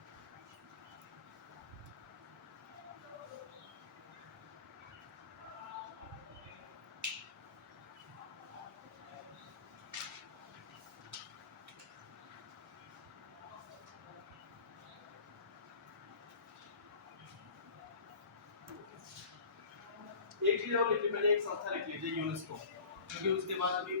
एक चीज और लिखिए, पहले एक संस्था लिख लीजिए यूनेस्को, क्योंकि उसके बाद अभी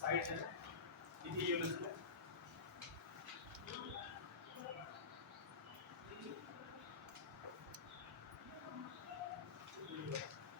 साइट है, लिखिए यूनेस्को।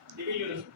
ठीक है, UNESCO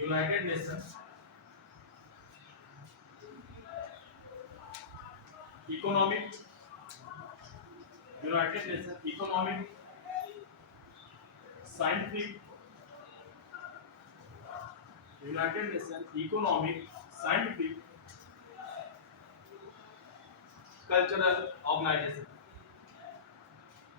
United Nation economic scientific cultural organisation.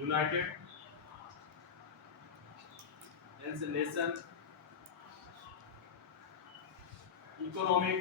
United Nation economic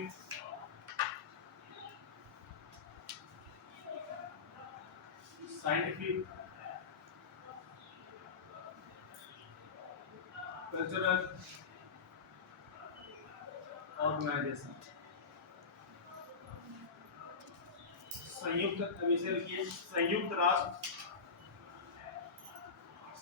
scientific cultural organisation.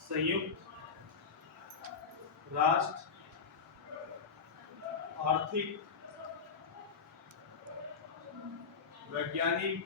संयुक्त राष्ट्र आर्थिक वैज्ञानिक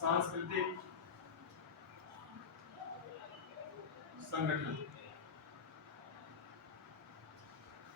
सांस्कृतिक संगठन।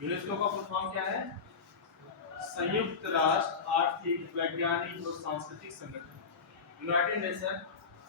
यूनेस्को का फुल फॉर्म क्या है? संयुक्त राष्ट्र आर्थिक वैज्ञानिक और सांस्कृतिक संगठन, United Nation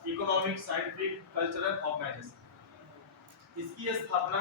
economic scientific cultural organisation. इसकी स्थापना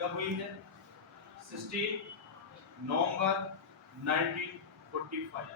कब हुई है? 16 नवंबर 1945,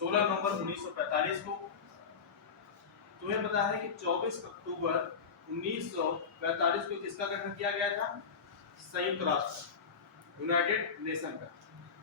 16 नवंबर 1945 को। तुम्हें पता है कि 24 अक्टूबर 1945 को किसका गठन किया गया था? संयुक्त राष्ट्र यूनाइटेड नेशन का।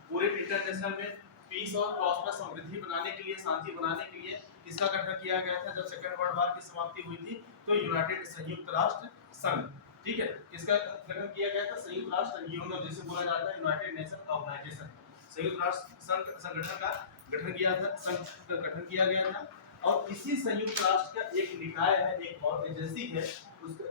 पूरे इंटरनेशनल में पीस और प्रॉस्पेरस समृद्धि बनाने के लिए, शांति बनाने के लिए किसका गठन किया गया था? जब सेकेंड वर्ल्ड वॉर की समाप्ति हुई थी तो यूनाइटेड संयुक्त राष्ट्र संघ, ठीक है, किसका गठन किया गया था? संयुक्त राष्ट्र, यूएन जिसे बोला जाता है यूनाइटेड नेशन ऑर्गेनाइजेशन। संयुक्त राष्ट्र संघ संगठन का गठन किया था, संघ का गठन किया गया था। और इसी संयुक्त राष्ट्र का एक निकाय है, एक और एजेंसी है, उसका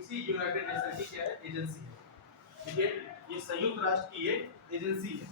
इसी यूनाइटेड नेशन की क्या है? एजेंसी है, ठीक है। ये संयुक्त राष्ट्र की एक एजेंसी है,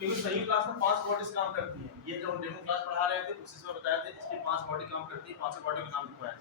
क्योंकि संयुक्त राष्ट्र में 5 बॉडीज काम करती हैं। ये जो हम डेमो क्लास पढ़ा रहे थे उसी में बताया था इसकी 5 बॉडी काम करती है। 5 बॉडी का नाम लिखवाया था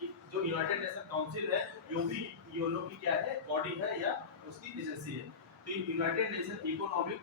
कि जो यूनाइटेड नेशन काउंसिल है यो भी यूएनओ की क्या है? बॉडी है या उसकी एजेंसी है। तो यूनाइटेड नेशन इकोनॉमिक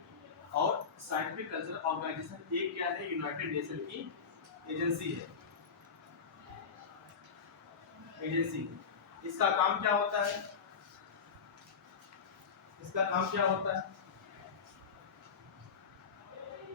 और साइंटिफिक कल्चरल ऑर्गेनाइजेशन एक क्या है? यूनाइटेड नेशन की एजेंसी है, एजेंसी। इसका काम क्या होता है? इसका काम क्या होता है?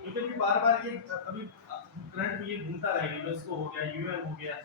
क्योंकि बार-बार ये अभी करंट में ये घूमता रहेगा, यूनेस्को हो गया, यूएन हो गया,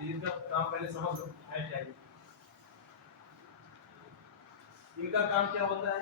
इनका काम पहले समझ लो है क्या है। इनका काम क्या होता है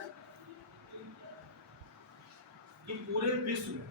कि पूरे विश्व में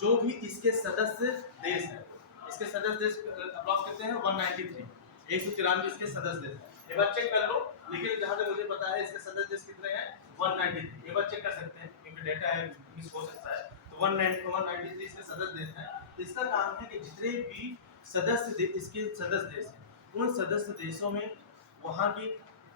जो भी इसके सदस्य देश हैं, इसके सदस्य देश अप्रॉक्स कितने हैं? 193, 193 इसके सदस्य देश हैं। एक बार चेक कर लो, लेकिन जहां तक मुझे पता है इसके सदस्य देश कितने हैं? 193। एक बार चेक कर सकते हैं क्योंकि डेटा है, मिस हो सकता है। तो 193 इसके सदस्य देश हैं। इसका काम है कि जितने भी सदस्य इसके सदस्य देश हैं, उन सदस्य देशों में वहां की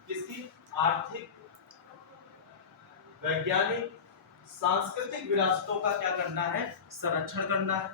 किसकी आर्थिक, वैज्ञानिक, सांस्कृतिक विरासतों का क्या करना है? संरक्षण करना है।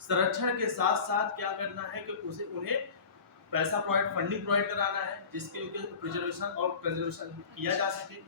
संरक्षण के साथ साथ क्या करना है कि उसे उन्हें पैसा फंडिंग प्रोवाइड कराना है, जिसके प्रिजर्वेशन और कंजर्वेशन किया जा सके।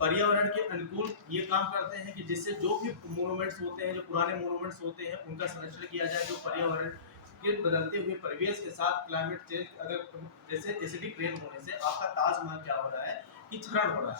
पर्यावरण के अनुकूल ये काम करते हैं कि जिससे जो भी मोनूमेंट्स होते हैं, जो पुराने मोनूमेंट्स होते हैं, उनका संरक्षण किया जाए। जो पर्यावरण के बदलते हुए परिवेश के साथ क्लाइमेट चेंज, अगर जैसे एसिडिक रेन होने से आपका ताजमहल क्या हो रहा है कि क्षरण हो रहा है,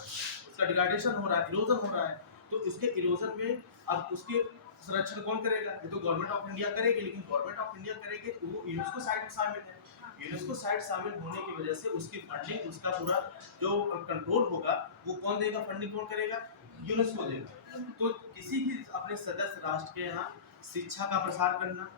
उसका डिग्रेडेशन हो रहा है, इरोजन हो रहा है। तो इसके इरोजन में अब उसके संरक्षण कौन करेगा? ये तो गवर्नमेंट ऑफ इंडिया करेगी, लेकिन गवर्नमेंट ऑफ इंडिया करेगी तो वो यूनेस्को साइट में शामिल है। यूनेस्को साइट शामिल होने की वजह से उसकी फंडिंग, उसका पूरा जो कंट्रोल होगा वो कौन देगा? फंडिंग कौन करेगा? यूनेस्को देगा। तो किसी भी अपने सदस्य राष्ट्र के यहाँ शिक्षा का प्रसार करना,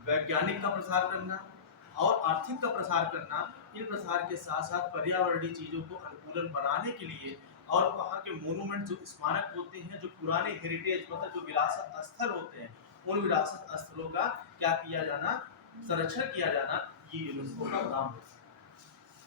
वैज्ञानिक का प्रसार करना और आर्थिक का प्रसार करना, इन प्रसार के साथ साथ पर्यावरणीय चीजों को अनुकूलन बनाने के लिए और वहाँ के मोनूमेंट जो स्मारक होते हैं, जो पुराने हेरिटेज मतलब जो विरासत स्थल होते हैं, उन विरासत स्थलों का क्या किया जाना? संरक्षण किया जाना, ये यूनेस्को का काम है,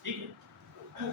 ठीक है।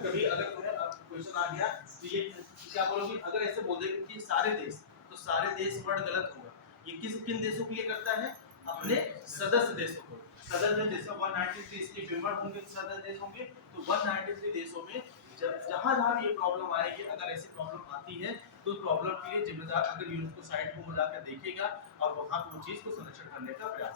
कभी अगर तुम्हें क्वेश्चन आ गया तो ये क्या बोलोगे? अगर ऐसे बोल दे कि सारे देश, तो सारे देश वर्ड गलत होगा। ये किन देशों के लिए करता है? अपने सदस्य देशों को। सदस्य देशों 193 इसके मेंबर होंगे, सदस्य देश होंगे, तो 193 देशों में जहां जहां भी ये प्रॉब्लम आएगी, अगर ऐसी प्रॉब्लम आती है तो प्रॉब्लम के लिए जिम्मेदार अगर यूनेस्को साइट को जाकर देखेगा और वहां वो चीज को संरक्षण करने का प्रयास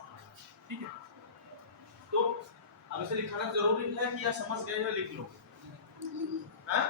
करेगा। ठीक है, तो अब इसे लिखाना जरूरी है कि या समझ गए हो? लिख लो। हाँ,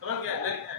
समझ गए? नहीं है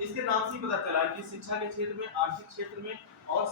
इसके नाम से ही पता चला कि शिक्षा के क्षेत्र में, आर्थिक क्षेत्र में और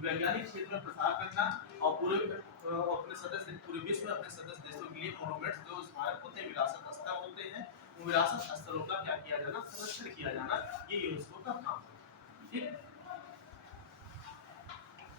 वैज्ञानिक क्षेत्र में प्रसार करना और पूरे अपने सदस्य पूरे विश्व में अपने सदस्य देशों के लिए मोनूमेंट्स जो स्मारक होते हैं, विरासत स्थल होते हैं, उन विरासत स्थलों का क्या किया जाना? संरक्षण किया जाना, ये यूनेस्को का काम है। ठीक है,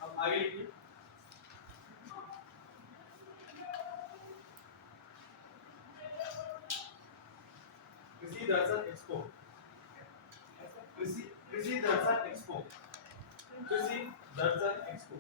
अब आगे लिखिए। कृषि दर्शन एक्सपो, कृषि दर्शन एक्सपो, कृषि दर्शन एक्सपो,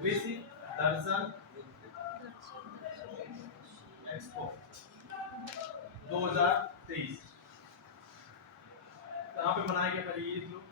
कृषि दर्शन एक्सपो 2023 कहाँ पे बनाया गया? पहले ये लोग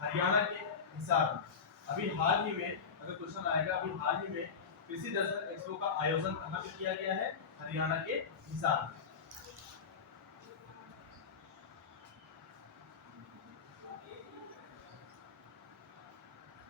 हरियाणा के हिसार में। अभी हाल ही में अगर क्वेश्चन आएगा, अभी हाल ही में कृषि दर्शन एक्सपो का आयोजन कहाँ पे किया गया है? हरियाणा के हिसार में।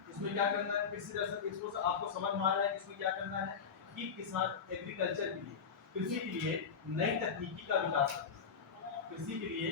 इसमें क्या करना है? कृषि दर्शन एक्सपो से आपको समझ में आ रहा है कि इसमें क्या करना है कि किसान एग्रीकल्चर के लिए, कृषि के लिए नई तकनीकी का विकास करना। कृषि के लिए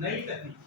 नई तकनीकी,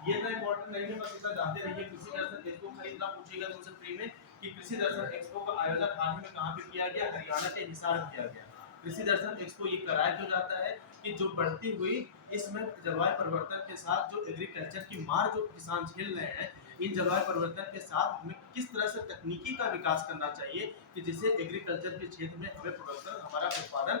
ये इतना इंपॉर्टेंट नहीं है, बस इतना जानते रहिए। कृषि दर्शन एक्सपो का इतना पूछेगा तुमसे फ्री में कि कृषि दर्शन एक्सपो का आयोजन हाल ही में कहाँ पे किया गया? हरियाणा के हिसार में किया गया। कृषि दर्शन एक्सपो ये कराया क्यों जाता है कि जो बढ़ती हुई इसमें जलवायु परिवर्तन के साथ जो एग्रीकल्चर की मार जो किसान झेल रहे हैं, इन जलवायु परिवर्तन के साथ हमें किस तरह से तकनीकी का विकास करना चाहिए कि जिससे एग्रीकल्चर के क्षेत्र में हमें प्रोडक्शन, हमारा उत्पादन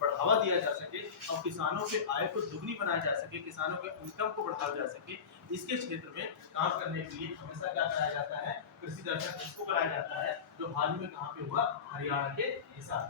बढ़ावा दिया जा सके और किसानों के आय को दुगनी बनाया जा सके, किसानों के इनकम को बढ़ाया जा सके। इसके क्षेत्र में काम करने के लिए हमेशा क्या कराया जाता है? कृषि दर्शन एक्सपो कराया जाता है, जो हाल ही में कहाँ पे हुआ? हरियाणा के हिसार।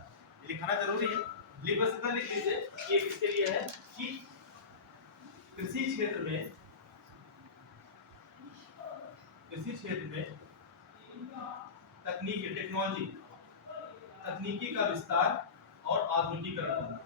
लिखना जरूरी है, लिख बस इतना लिख लीजिए कि किसके लिए है कि कृषि क्षेत्र में, कृषि क्षेत्र में तकनीकी, टेक्नोलॉजी, तकनीकी का विस्तार और आधुनिकीकरण करना,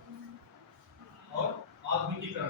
और आधुनिकीकरण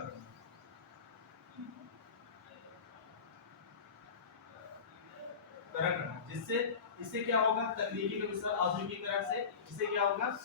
करना, जिससे इससे क्या होगा? तकनीकी का विस्तार, आधुनिकीकरण से इससे क्या होगा?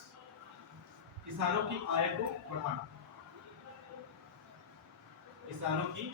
किसानों की आय को बढ़ाना, किसानों की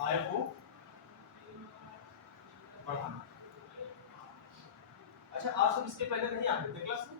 आय को बढ़ाना। अच्छा, आप सब इसके पहले नहीं आते थे क्लास में?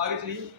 आगे चलिए,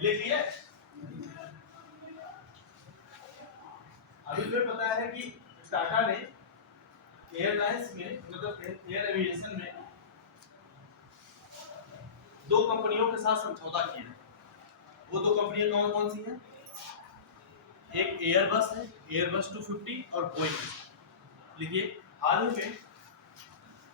लिख लिए? अभी तुम्हें पता है कि टाटा ने एयरलाइंस में, मतलब एयर एविएशन में 2 कंपनियों के साथ समझौता किया है। वो 2 कंपनियां कौन कौन सी हैं? एक एयरबस है, एयरबस 250, और बोइंग। लिखिए, हाल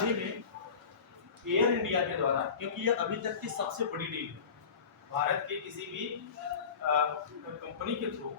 ही में एयर इंडिया के द्वारा, क्योंकि यह अभी तक की सबसे बड़ी डील है भारत के किसी भी कंपनी के थ्रू,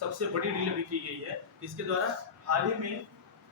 सबसे बड़ी डील अभी की गई है। इसके द्वारा हाल ही में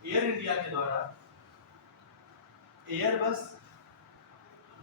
एयर इंडिया के द्वारा एयरबस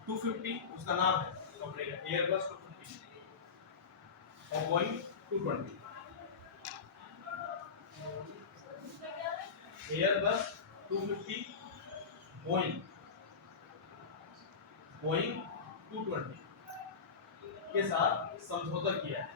250, उसका नाम है कंपनी का, एयरबस 250, और बोइंग 220, एयरबस 250, बोइंग 220 के साथ समझौता किया है।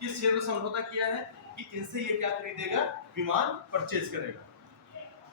किस क्षेत्र में समझौता किया है? कि इनसे ये क्या खरीदेगा? विमान परचेज करेगा,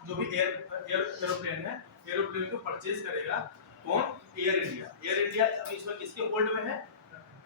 जो भी एरोप्लेन है, एरोप्लेन को परचेज करेगा। कौन? Air India. एयर इंडिया अभी इसमें किसके होल्ड में है?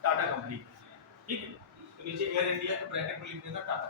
टाटा कंपनी। ठीक है, तो नीचे एयर इंडिया के ब्रैकेट में लिख देना टाटा।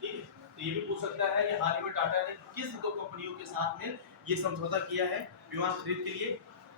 ठीक है, तो ये भी पूछ सकता है कि हाल ही में टाटा ने किस 2 कंपनियों के साथ में ये समझौता किया है विमान खरीद के लिए?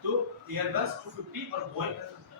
तो एयरबस 250 और बोइंग,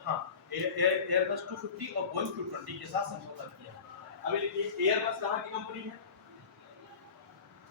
हाँ, एयरबस 250 और बोइंग 220 के साथ समझौता किया है। अभी लिखिए, एयरबस कहाँ की कंपनी है?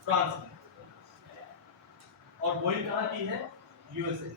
फ्रांस में। और बोइंग कहाँ की है? यूएसए।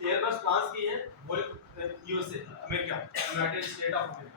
एयरबस फ्रांस की है, Boeing USA America, United state of America.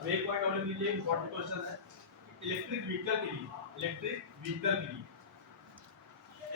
अब एक पॉइंट और लिख लीजिए, इंपॉर्टेंट क्वेश्चन है। इलेक्ट्रिक व्हीकल के लिए,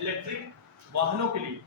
इलेक्ट्रिक वाहनों के लिए,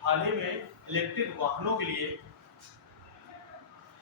हाल ही में इलेक्ट्रिक वाहनों के लिए,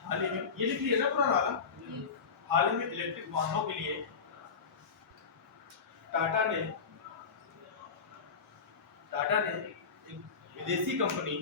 हाल ही में, ये लिख लिया ना पूरा नारा, हाल ही में इलेक्ट्रिक वाहनों के लिए टाटा ने एक विदेशी कंपनी,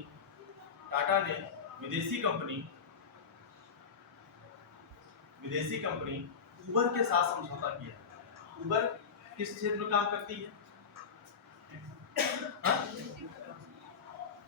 टाटा ने विदेशी कंपनी उबर के साथ समझौता किया। उबर किस क्षेत्र में काम करती है?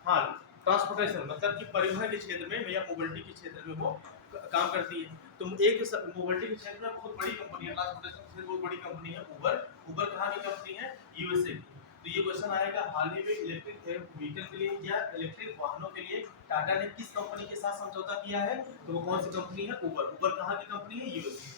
हाँ, ट्रांसपोर्टेशन मतलब कि परिवहन के क्षेत्र में या मोबिलिटी के क्षेत्र में वो काम करती है। तो एक मोबिलिटी के क्षेत्र में बहुत बड़ी कंपनी है, ट्रांसपोर्टेशन के क्षेत्र में बहुत बड़ी कंपनी है उबर। उबर कहाँ की कंपनी है? यूएसए की। तो ये क्वेश्चन आएगा, हाल ही में इलेक्ट्रिक व्हीकल के लिए या इलेक्ट्रिक वाहनों के लिए टाटा ने किस कंपनी के साथ समझौता किया है? तो वो कौन सी कंपनी है? उबर। उबर कहाँ की कंपनी है? यूएसए।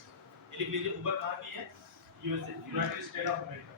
ये लिख लीजिए, उबर कहाँ की है? USA, United state of America.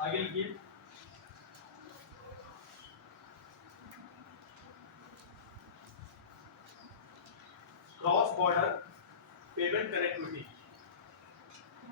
आगे लिखिए, क्रॉस बॉर्डर पेमेंट कनेक्टिविटी।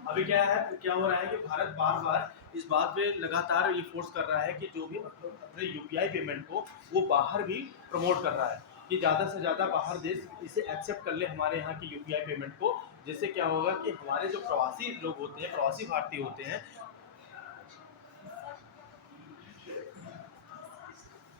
अभी क्या हो रहा है कि भारत बार बार इस बात पे लगातार ये फोर्स कर रहा है कि जो भी अपने यूपीआई पेमेंट को वो बाहर भी प्रमोट कर रहा है कि ज़्यादा से ज़्यादा बाहर देश इसे एक्सेप्ट कर ले हमारे यहाँ की यूपीआई पेमेंट को। जिससे क्या होगा कि हमारे जो प्रवासी लोग होते हैं, प्रवासी भारतीय होते हैं,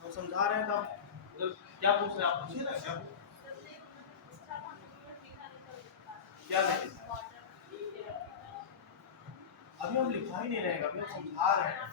हम समझा रहे हैं तो आप क्या पूछ रहे हैं? आप पूछिए ना, क्या नहीं? अभी हम लिखा ही नहीं रहेगा, अभी हम समझा रहे हैं।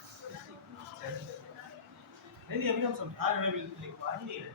नहीं, अभी हम समझा रहे हैं, लिखवा ही नहीं रहे।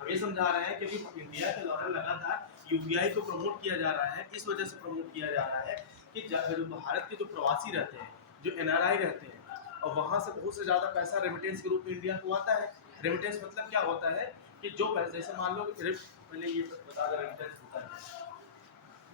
हम ये समझा रहे हैं कि अभी इंडिया के द्वारा लगातार यूपीआई को प्रमोट किया जा रहा है। इस वजह से प्रमोट किया जा रहा है कि जो भारत के जो प्रवासी रहते हैं, जो एनआरआई रहते हैं, और वहाँ से बहुत से ज़्यादा पैसा रेमिटेंस के रूप में इंडिया को आता है। रेमिटेंस मतलब क्या होता है कि जो पैसे, जैसे मान लो, पहले ये बता दें रेमिटेंस होता है।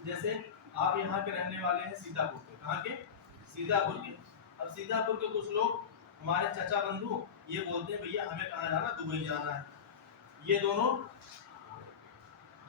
जैसे आप यहाँ के रहने वाले हैं सीतापुर के, कहाँ के? सीतापुर के। अब सीतापुर के कुछ लोग हमारे चाचा बंधु ये बोलते हैं भैया हमें कहाँ जाना? दुबई जाना है। ये दोनों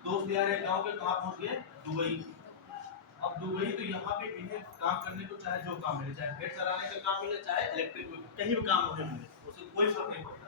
दोस्त यार एक गांव के कहाँ पहुंच गए? दुबई। अब दुबई तो यहाँ पे इन्हें काम करने को चाहे जो काम मिले, चाहे पेट चलाने का काम मिले, चाहे इलेक्ट्रिक कहीं भी काम उन्हें मिले, उससे कोई फर्क नहीं पड़ता।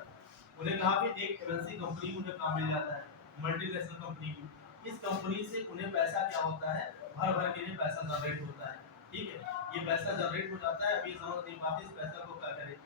उन्हें कहा कि एक एमएनसी कंपनी उन्हें काम मिल जाता है, मल्टीनेशनल कंपनी की। इस कंपनी से उन्हें पैसा क्या होता है? भर भर के लिए पैसा जनरेट होता है। ठीक है, ये पैसा जनरेट हो जाता है। अभी समझ नहीं पाते इस पैसा को क्या करें।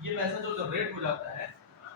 ये पैसा जो जनरेट हो जाता है,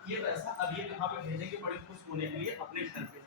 ये पैसा अब ये कहाँ पे भेजेंगे? बड़े खुश होने के लिए अपने घर पे।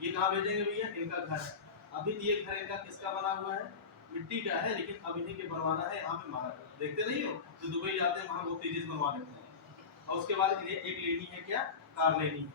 ये कहाँ भेजेंगे भैया? इनका घर है। अभी ये घर इनका किसका बना हुआ है? मिट्टी का है, लेकिन अब इन्हीं के बनवाना है यहाँ पे महाराज। देखते नहीं हो तो दुबई जाते हैं, वहाँ बहुत तेजी से बनवा लेते हैं। और उसके बाद इन्हें एक लेनी है, क्या? कार लेनी है।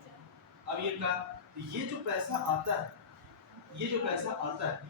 अब ये कार, ये जो पैसा आता है,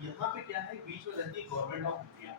यहाँ पे क्या है? बीच में रहती है गवर्नमेंट ऑफ इंडिया।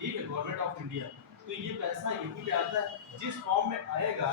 ठीक है, गवर्नमेंट ऑफ इंडिया। तो ये पैसा यहीं पे आता है। जिस फॉर्म में आएगा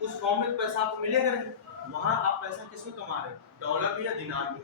उस फॉर्म में पैसा आपको मिलेगा नहीं। वहां आप पैसा किसमें कमा रहे हैं? डॉलर में या दिनार में।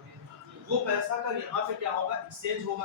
वो पैसा का यहाँ पे क्या होगा? एक्सचेंज होगा।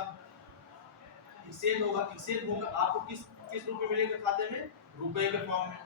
आपको किस रूप में मिलेगा? खाते में रुपए के फॉर्म में।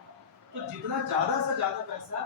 तो जितना ज्यादा से ज्यादा पैसा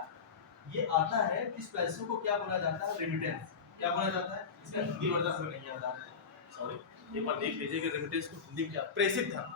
ये आता है, इस पैसों को क्या बोला जाता है? रेमिटेंस। क्या बोला जाता है? इसका हिंदी वर्जन हमें नहीं याद आ रहा है, सॉरी। एक बार देख लीजिए कि रेमिटेंस को हिंदी में क्या? प्रेषित धन।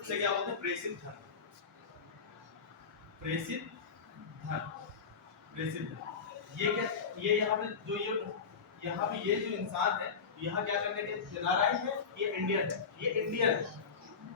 इसे क्या बोलते हैं? प्रेषित धन। ये क्या? ये यहाँ पे जो ये जो इंसान है, यहाँ क्या करने के? एनआरआई है, ये इंडियन है,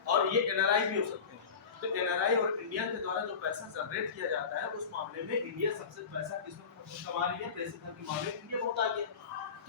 और ये एनआरआई भी हो सकते हैं। तो एनआरआई और इंडियन के द्वारा जो पैसा जनरेट किया जाता है, उस मामले में इंडिया सबसे पैसा किसमें कमा रही है? प्रेषित धन के मामले में इंडिया बहुत आगे है।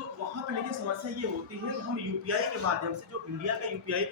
तो वहाँ पे लेकिन समस्या ये होती है कि हम यूपीआई के माध्यम से, जो इंडिया का यूपीआई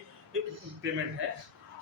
पेमेंट है,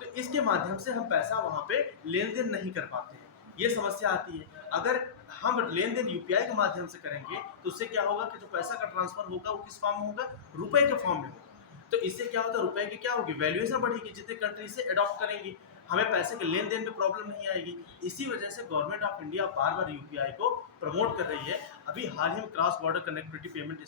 तो इसके माध्यम से हम पैसा वहाँ पे लेन देन नहीं कर पाते हैं, ये समस्या आती है। अगर हम लेन देन यूपीआई के माध्यम से करेंगे तो उससे क्या होगा कि जो पैसा का ट्रांसफर होगा वो किस फॉर्म में होगा, रुपए के फॉर्म में होगा। तो इससे क्या होता है, रुपए की क्या होगी, वैल्यूएशन बढ़ेगी, जितने कंट्री से अडॉप्ट करेंगी हमें पैसे के लेन देन में प्रॉब्लम नहीं आएगी। इसी वजह से government of India bar bar UPI को प्रमोट कर रही है। अभी हाल ही में cross border connectivity payment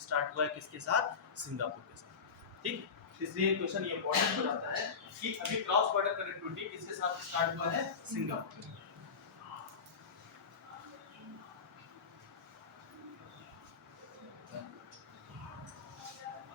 start हुआ है किसके साथ, सिंगापुर के साथ। ठीक, इसलिए क्वेश्चन ये इंपॉर्टेंट हो जाता है कि अभी क्रॉस बॉर्डर कनेक्टिविटी किसके साथ स्टार्ट हुआ है, सिंगापुर।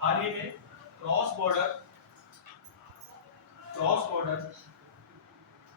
हाल ही में क्रॉस बॉर्डर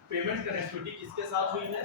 पेमेंट कनेक्टिविटी किसके साथ हुई है,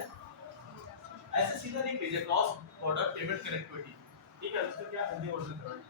ऐसे सीधा लिख लीजिए, क्रॉस बॉर्डर पेमेंट कनेक्टिविटी। ठीक है, इसको क्या हिंदी वर्जन कराएं,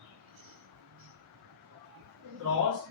क्रॉस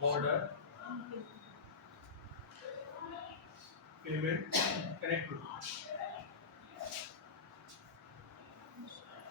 बॉर्डर पेमेंट कनेक्टिविटी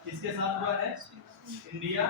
किसके साथ हुआ है, इंडिया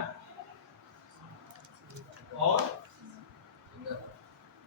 और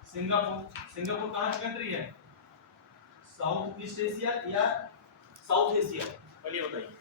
सिंगापुर। सिंगापुर कहाँ की कंट्री है, साउथ ईस्ट एशिया या साउथ एशिया, पहले बताइए।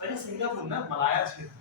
पहले सिंगापुर ना मलाया क्षेत्र,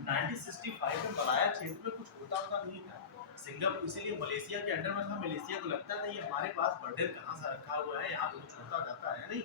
1965 में मलाया क्षेत्र में कुछ होता नहीं था। सिंगापुर इसीलिए मलेशिया के अंडर में था। मलेशिया को लगता था ये हमारे पास बर्डन कहाँ से रखा हुआ है, यहाँ कुछ होता जाता है नहीं,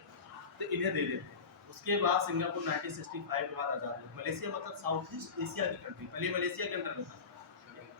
तो इन्हें दे देते। उसके बाद सिंगापुर 1965 के बाद आजाद हुआ। मलेशिया मतलब साउथ ईस्ट एशिया की कंट्री, पहले मलेशिया के अंडर में था,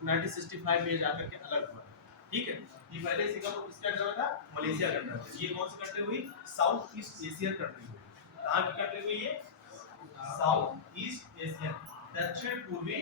1965 में जाकर के अलग हुआ। ठीक है, ये पहले सिंगापुर किसके अंडर में था, मलेशिया के अंडर में। ये कौन सी कंट्री हुई, साउथ ईस्ट एशियन कंट्री हुई। कहाँ की कंट्री हुई ये, साउथ ईस्ट एशियन, दक्षिण पूर्वी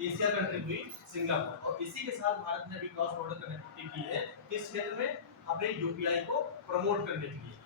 एशिया कंट्री हुई सिंगापुर। और इसी के साथ भारत ने अभी क्रॉस बॉर्डर कनेक्टिविटी की है किस क्षेत्र में, अपने यूपीआई को प्रमोट करने के लिए।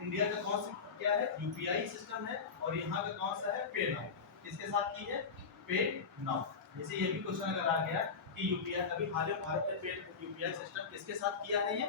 इंडिया का कौन सा क्या है, यूपीआई सिस्टम है, और यहाँ का कौन सा है, पे नाउ। किसके साथ की है, पे नाउ। जैसे ये भी क्वेश्चन अगर आ गया कि यूपीआई, अभी हाल ही भारत ने पे यूपीआई सिस्टम किसके साथ किया है, ये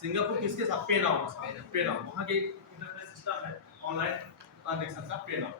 सिंगापुर किसके साथ, पे नाउ के साथ। पे नाउ वहाँ के इंटरफेस सिस्टम है ऑनलाइन ट्रांजैक्शन का, पे नाउ।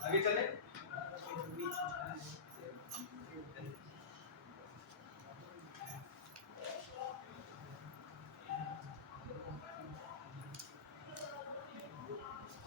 आगे चले,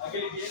आगे लीजिए।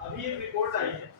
अभी एक रिपोर्ट आई है,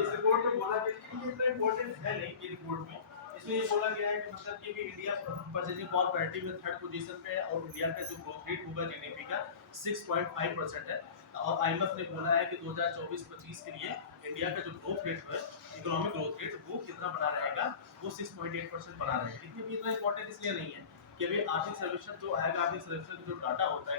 इस रिपोर्ट में बोला गया कि ये इतना इम्पोर्टेंट है नहीं कि रिपोर्ट में, इसमें ये बोला गया है कि मतलब कि इंडिया परचेजिंग पावर पैरिटी में 3rd पोजीशन पे है, और इंडिया का जो ग्रोथ रेट होगा जीडीपी का 6.5% है। और आईएमएफ ने बोला है कि 2024-25 के लिए इंडिया का जो ग्रोथ रेट है, इकोनॉमिक ग्रोथ रेट, वो कितना बना रहेगा, वो 6.8% बना रहेगा। लेकिन भी इतना इंपॉर्टेंट इसलिए नहीं है कि अभी आर्थिक सर्वेक्षण जो आएगा, आर्थिक सर्वेक्षण जो डाटा होता है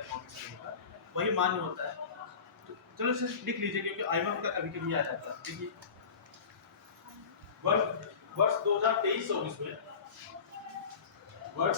इकोनॉमिक सर्वे का, वही मान्य होता है। तो चलो सिर्फ लिख लीजिए, क्योंकि आईएमएफ का कभी कभी आ जाता है। देखिए, वर्ष 2023-24 में, वर्ष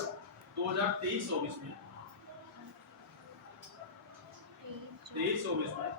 2023-24 में 23-24 में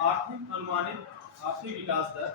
आर्थिक अनुमानित आर्थिक विकास दर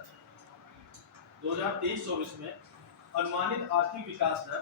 2023-24 में अनुमानित आर्थिक विकास दर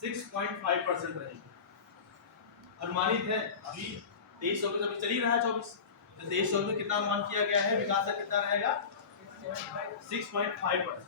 6.5% रहेगी। अनुमानित है, अभी 23-24 अभी चल ही रहा है 24, तो 23-24 में कितना अनुमान किया गया है, विकास दर कितना रहेगा, 6.5%।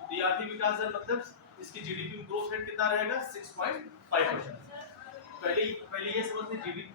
तो ये आर्थिक विकास दर मतलब इसकी जीडीपी ग्रोथ रेट कितना रहेगा, 6.5%। पहले ये समझ लीजिए जीडीपी।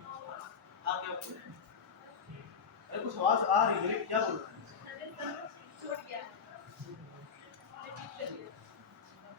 आप क्या बोल रहे हैं, अरे कुछ आवाज आ रही है, क्या बोल रहे हैं,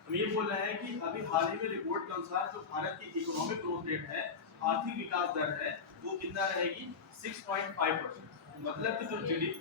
हम ये बोल रहे हैं कि अभी हाल ही में रिपोर्ट के अनुसार जो भारत की इकोनॉमिक ग्रोथ रेट है, आर्थिक विकास दर है, वो कितना रहेगी, 6.5%। मतलब कि जो जीडीपी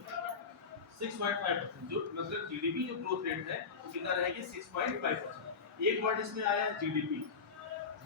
6.5%, जो मतलब जीडीपी जो ग्रोथ रेट है वो कितना रहेगी, 6.5%। एक वर्ड इसमें आया है जीडीपी।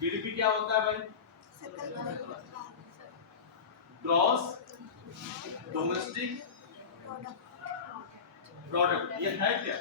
जीडीपी क्या होता है भाई, ग्रॉस डोमेस्टिक प्रोडक्ट। ये है क्या,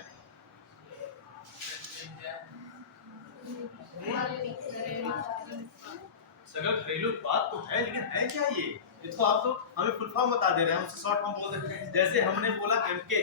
सकल घरेलू उत्पाद तो है, लेकिन है क्या ये तो आप तो हमें फुल फॉर्म बता दे रहे हैं, उससे शॉर्ट फॉर्म बोल सकते हैं। जैसे हमने बोला एमके,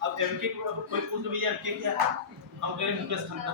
अब एमके को कोई पूछ भी एमके क्या है, हम कह मुकेश खन्ना,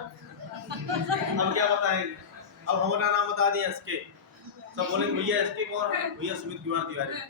हम क्या बताएंगे, अब हमारा नाम बता दिया एसके, सब बोलेंगे भैया इसके कौन है, भैया सुमित कुमार तिवारी।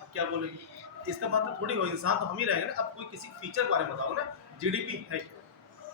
अब क्या बोलेंगे, इसका मतलब थोड़ी हो, इंसान तो हम ही रहेंगे ना। अब कोई किसी फीचर के बारे में बताओ ना, जीडीपी है क्या?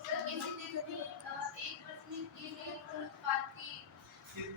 सर किसी देश में एक वर्ष में किए गए कुल उत्पाद की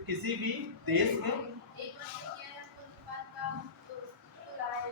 किसी भी देश में एक वर्ष में किया गया कुल उत्पाद का कुल आय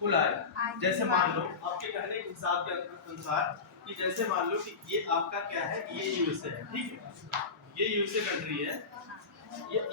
कुल आय। जैसे मान लो आपके कहने के हिसाब के अनुसार कि जैसे मान लो कि ये आपका क्या है, ये यूएसए है, ठीक है, ये यूएसए कंट्री है,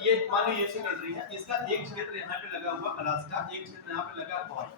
ये मान लो यूएसए कंट्री है, इसका एक क्षेत्र यहाँ पे लगा हुआ अलास्का, एक क्षेत्र यहाँ पे लगा हवाई,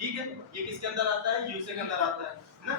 ठीक है। ये किसके अंदर आता है, यूएसए के अंदर आता है ना।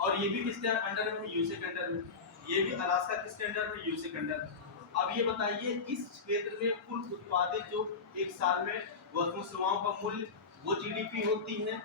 और ये भी किसके अंडर में, यूएसए के अंडर में। ये भी अलास्का किसके अंडर में, यूएसए के अंडर में। अब ये बताइए इस क्षेत्र में कुल उत्पादित जो एक साल में वस्तु सेवाओं का मूल्य वो जीडीपी होती है,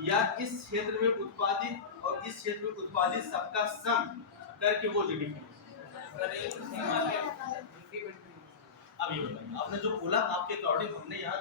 या इस क्षेत्र में उत्पादित और इस क्षेत्र में उत्पादित सबका सम करके वो जीडीपी। अब ये बताइए, आपने जो बोला आपके अकॉर्डिंग हमने यहाँ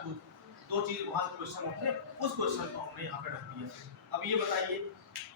दो चीज वहां से क्वेश्चन उठे, उस क्वेश्चन को हमने यहाँ पे रख दिया। अब ये बताइए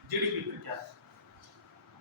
जीडीपी फिर क्या है?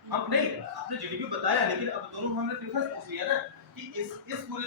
हम नहीं, आपने जीडीपी बताया, लेकिन अब दोनों हमने डिफरेंस पूछ लिया ना कि इस पूरे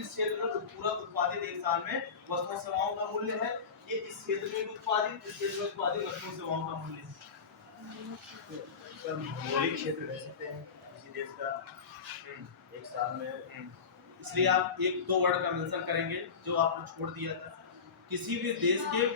इस क्षेत्र में पूरा उत्पादित एक साल में वस्तुओं सेवाओं का मूल्य है, ये इस क्षेत्र में उत्पादित, इस क्षेत्र में उत्पादित वस्तुओं सेवाओं का मूल्य है। तो भौगोलिक क्षेत्र कह सकते हैं किसी देश का एक साल में। इसलिए आप एक दो वर्ड का मेंशन करेंगे जो आपने छोड़ दिया था। किसी भी देश के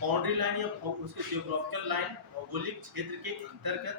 बाउंड्री लाइन या उसके जियोग्राफिकल लाइन भौगोलिक क्षेत्र के अंतर्गत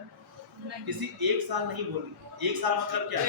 किसी एक साल नहीं बोलेंगे। एक साल मतलब क्या है,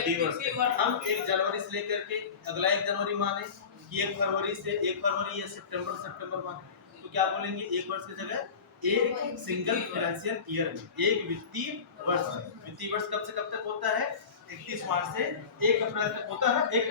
हम 1 जनवरी से लेकर के अगला 1 जनवरी माने कि 1 फरवरी से 1 फरवरी या सितंबर माने, तो क्या बोलेंगे, एक वर्ष की जगह एक सिंगल फाइनेंशियल ईयर में, एक वित्तीय वर्ष में। वित्तीय वर्ष कब से कब तक होता है, 31 मार्च से 1 अप्रैल तक होता है, 1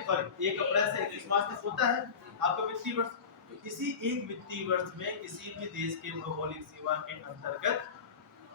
अप्रैल से 31 मार्च तक होता है आपका वित्तीय वर्ष। तो इसी एक वित्तीय वर्ष में किसी भी देश के भौगोलिक सीमा के अंतर्गत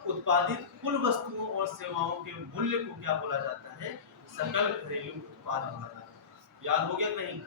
उत्पादित कुल वस्तुओं और सेवाओं के मूल्य को क्या बोला जाता है, सकल घरेलू उत्पाद बोला जाता है। याद हो गया नहीं?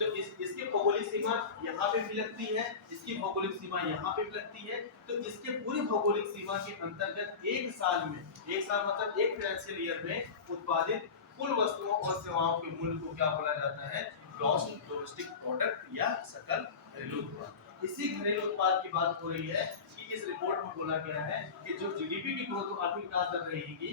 तो इसकी भौगोलिक सीमा यहाँ पे भी लगती है, इसकी भौगोलिक सीमा यहाँ पे भी लगती है। तो इसके पूरी भौगोलिक सीमा के अंतर्गत एक साल में, एक साल मतलब एक फाइनेंशियल ईयर में उत्पादित कुल वस्तुओं और सेवाओं के मूल्य को क्या बोला जाता है, ग्रॉस डोमेस्टिक प्रोडक्ट या सकल घरेलू उत्पाद। इसी घरेलू उत्पाद की बात हो रही है कि इस रिपोर्ट में बोला गया है कि जो जीडीपी की ग्रोथ आर्थिक विकास दर रहेगी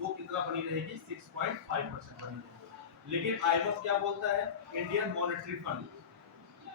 वो कितना बनी रहेगी, 6.5% बनी रहेगी। लेकिन आईएमएफ क्या बोलता है, इंडियन मॉनेटरी फंड,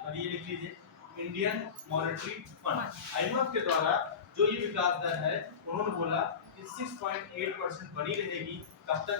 और ये लिख लीजिए, इंडियन मॉनेटरी फंड आईएमएफ के द्वारा जो ये विकास दर है उन्होंने बोला कि 6.8% बनी रहेगी। कब तक,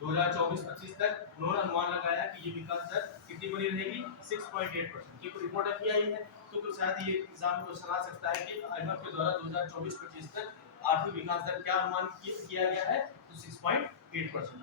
2024-25 तक उन्होंने अनुमान लगाया कि ये विकास दर कितनी बनी रहेगी, 6.8%। ये रिपोर्ट अभी आई है, तो शायद ये एग्जाम में क्वेश्चन आ सकता है कि आईएमएफ के द्वारा 2024-25 तक आर्थिक विकास दर क्या अनुमान किया गया है, तो 6.8%।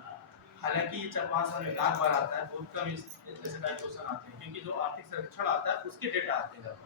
हालांकि ये 4-5 साल में एक बार आता है, बहुत कम ऐसे टाइप क्वेश्चन आते हैं, क्योंकि जो आर्थिक सर्वेक्षण आता है उसके डेटा आते हैं।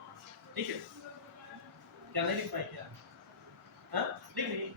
ठीक है, क्या नहीं लिख पाए क्या? हाँ लिख नहीं,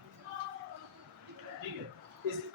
ठीक है।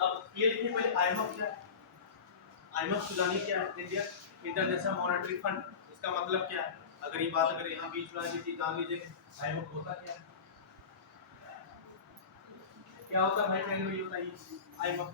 अब ये लिखिए पहले आईएमएफ क्या है, आईएमएफ सुनानी क्या है, इंडियन इंटरनेशनल मॉनेटरी फंड। इसका मतलब क्या है, अगर ये बात अगर यहाँ बीच में किसी जान लीजिए आईएमएफ होता क्या है, क्या होता है भाई पहले ये बताइए आईएमएफ।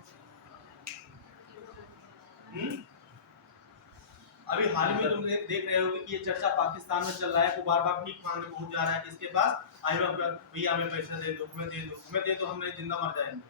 अभी हाल में तुम देख रहे हो कि ये चर्चा पाकिस्तान में चल रहा है, वो बार-बार भीख मांगने पहुंच जा रहा है किसके पास, आईएमएफ का, भैया हमें पैसा दे दो, हमें दे दो, हमें दे दो, हम नहीं जिंदा मर जाएंगे,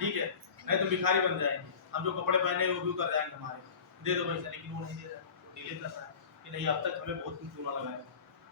ठीक है, नहीं तो भिखारी बन जाएंगे, हम जो कपड़े पहने वो भी उतर जाएंगे हमारे, दे दो पैसा। लेकिन वो नहीं दे रहा है, डिले कर रहा है कि नहीं अब तक हमें बहुत कुछ चूना लगाया,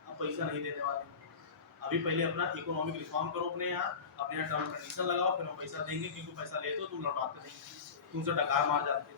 अब पैसा नहीं देने वाले। अभी पहले अपना इकोनॉमिक रिफॉर्म करो अपने यहाँ टर्म कंडीशन लगाओ, फिर हम पैसा देंगे, क्योंकि पैसा ले तो तुम लौटाते नहीं, तुमसे डकार मार जाते हो।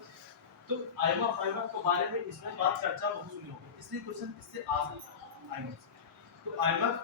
तो आईएमएफ के बारे में इसमें बात चर्चा बहुत सुनी होगी, इसलिए क्वेश्चन इससे आ सकता है आईएमएफ। तो IMF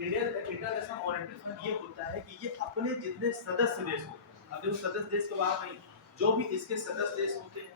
Indian international monetary fund ये होता है कि ये अपने जितने सदस्य देश होते हैं, अब देखो सदस्य देश के बाहर नहीं, जो भी इसके सदस्य देश होते हैं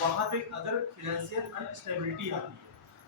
वहाँ पे अगर फाइनेंशियल अनस्टेबिलिटी आती है,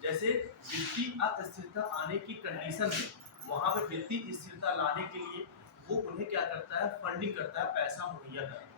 जैसे वित्तीय अस्थिरता आने की कंडीशन है, वहाँ पे वित्तीय स्थिरता लाने के लिए वो उन्हें क्या करता है, फंडिंग करता है, पैसा मुहैया करता है।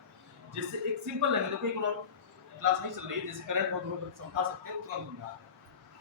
जैसे एक सिंपल लैंग्वेज, देखो इकोनॉमिक क्लास नहीं चल रही है, जैसे करंट हो तो समझा सकते हैं, तुरंत समझा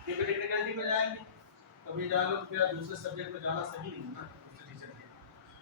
ये पे टेक्निकलिटी में जाएंगे, कभी जान लो फिर दूसरे सब्जेक्ट में जाना सही नहीं है ना दूसरे टीचर के।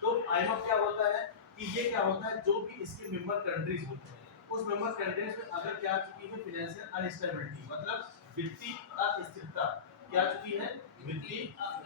तो आईएमएफ क्या होता है कि ये क्या होता है, जो भी इसके मेंबर कंट्रीज होते हैं उस मेंबर कंट्रीज में अगर क्या आ चुकी है फाइनेंशियल अनस्टेबिलिटी, मतलब वित्तीय अस्थिरता, क्या आ चुकी है, वित्तीय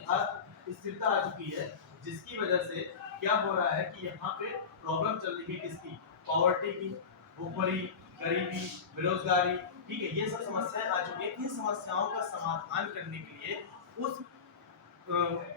अस्थिरता आ चुकी है, जिसकी वजह से क्या हो रहा है कि यहाँ पे प्रॉब्लम चल रही है किसकी, पॉवर्टी की, भुखमरी, गरीबी, बेरोजगारी, ठीक है, ये सब समस्याएं आ चुकी है। इन समस्याओं का समाधान करने के लिए उस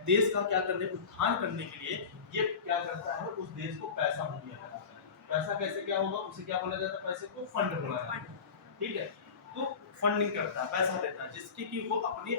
देश का क्या करने, उत्थान करने के लिए ये क्या करता है, उस देश को पैसा मुहैया कराता है। पैसा कैसे क्या होगा, उसे क्या बोला जाता है, पैसे को फंड बोला जाता है, ठीक है। तो फंडिंग करता है, पैसा देता है, जिसके कि वो अपने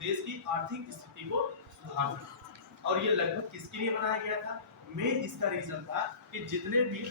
देश की आर्थिक स्थिति को सुधार सके। और ये लगभग किसके लिए बनाया गया था, मेन इसका रीजन था कि जितने भी,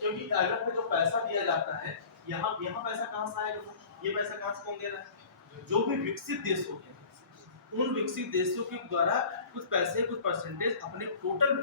क्योंकि अगर में जो पैसा दिया जाता है, यहाँ पैसा कहाँ से आएगा, ये पैसा कहाँ से कौन दे रहा है, जो भी विकसित देश होते हैं उन विकसित देशों के द्वारा कुछ पैसे, कुछ परसेंटेज अपने टोटल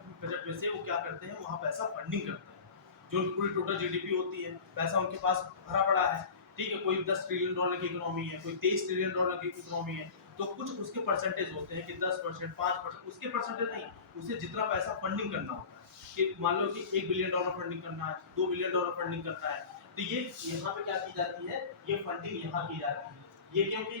बजट में से वो क्या करते हैं, वहाँ पैसा फंडिंग करते हैं। जो पूरी टोटल जीडीपी होती है, पैसा उनके पास भरा पड़ा है, ठीक है, कोई 10 ट्रिलियन डॉलर की इकोनॉमी है, कोई 23 ट्रिलियन डॉलर की इकोनॉमी है, तो कुछ उसके परसेंटेज होते हैं कि 10%, 5%, उसके परसेंटेज नहीं, उसे जितना पैसा फंडिंग करना होता है, कि मान लो कि 1 बिलियन डॉलर फंडिंग करना है, 2 बिलियन डॉलर फंडिंग करना है, तो ये यहाँ पे क्या की जाती है, ये फंडिंग यहाँ की जाती है। ये क्यों की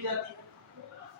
जाती है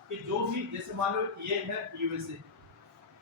कि जो भी, जैसे मान लो ये है यूएसए,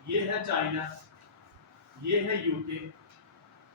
ये है चाइना, ये है यूके,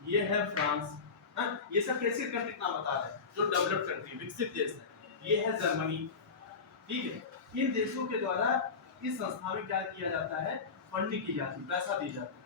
ये है फ्रांस, हाँ, ये सब कैसे कंट्री नाम बता रहे हैं, जो डेवलप्ड कंट्री, विकसित देश है। ये है जर्मनी, ठीक है। इन देशों के द्वारा इस संस्था में क्या किया जाता है, फंडिंग की जाती है, पैसा दी जाती है।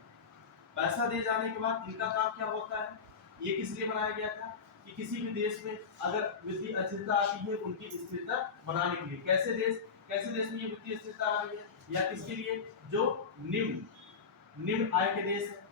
पैसा दे जाने के बाद इनका काम क्या होता है, ये किस लिए बनाया गया था कि किसी भी देश में अगर वित्तीय अस्थिरता आती है, उनकी स्थिरता बनाने के लिए, कैसे देश में ये वित्तीय स्थिरता आ रही है, या किसके लिए, जो निम्न आय के देश है,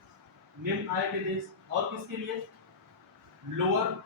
निम्न आय के देश, और किसके लिए, लोअर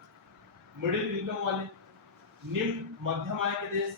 मिडिल इनकम वाले, निम्न मध्यम आय के देश,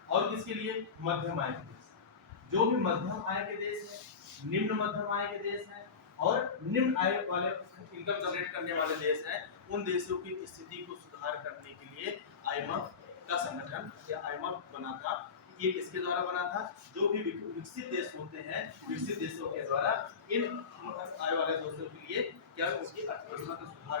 और किसके लिए, मध्यम आय के देश। जो भी मध्यम आय के देश है, निम्न मध्यम आय के देश है, और निम्न आय वाले इनकम जनरेट करने वाले देश हैं, उन देशों की स्थिति को सुधार करने के लिए आईएमएफ का संगठन या आईएमएफ बना था। ये किसके द्वारा बना था, जो भी विकसित देश होते हैं, विकसित देशों के द्वारा इन आय वाले देशों के लिए क्या, उसकी अर्थव्यवस्था का सुधार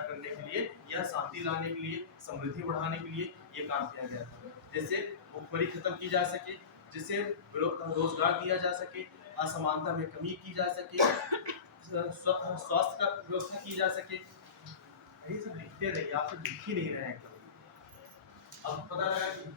करने के लिए या शांति लाने के लिए, समृद्धि बढ़ाने के लिए ये काम किया गया था। जैसे भुखमरी खत्म की जा सके, जिससे रोजगार दिया जा सके, असमानता में कमी की जा सके, स्वास्थ्य का व्यवस्था की जा सके। ये सब लिखते रहिए, आप सब लिख ही नहीं रहे हैं कभी। अब पता लगा कि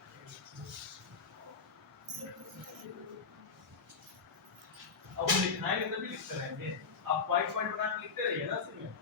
अब हम लिखाएंगे तभी लिखते रहेंगे, आप पॉइंट बना के लिखते रहिए ना। इसमें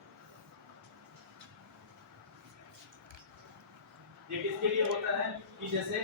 ये किसके लिए होता है कि जैसे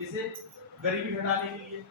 इसे गरीबी हटाने के लिए,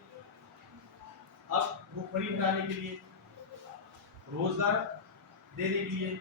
अब भूखमरी हटाने के लिए, रोजगार देने के लिए,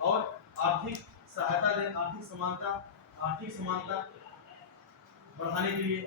और आर्थिक सहायता दे, आर्थिक समानता बढ़ाने के लिए,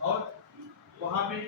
और वहां पे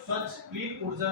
स्वच्छ क्लीन ऊर्जा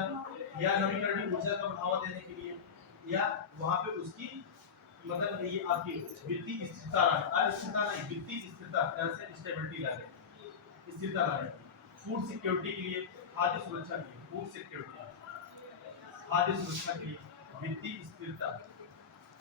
या नवीकरणीय ऊर्जा का बढ़ावा देने के लिए, या वहां पे उसकी मतलब ये आपकी वित्तीय स्थिरता अस्थिरता नहीं, वित्तीय स्थिरता से स्टेबिलिटी लाए, स्थिरता लाए, फूड सिक्योरिटी के लिए, खाद्य सुरक्षा के लिए, फूड सिक्योरिटी, खाद्य सुरक्षा के लिए, वित्तीय स्थिरता,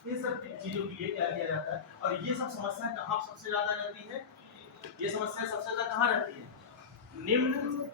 इन सब चीजों के लिए क्या किया जाता है। और ये सब समस्याएं कहाँ सबसे ज्यादा रहती है, ये समस्या सबसे ज्यादा कहाँ रहती है, निम्न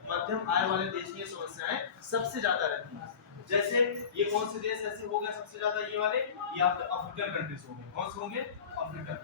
मध्यम आय वाले देश में समस्याएं सबसे ज्यादा रहती हैं। जैसे ये कौन से देश ऐसे हो गए सबसे ज्यादा, ये वाले, ये आपके अफ्रीकन कंट्रीज होंगे, कौन से होंगे, अफ्रीकन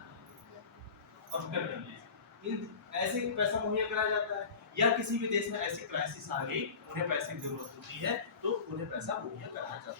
कंट्रीज। इन ऐसे पैसा मुहैया कराया जाता है, या किसी भी देश में ऐसी क्राइसिस आ गई, उन्हें पैसे की जरूरत होती है, तो उन्हें पैसा मुहैया कराया जाता है,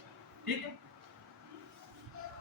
ठीक है।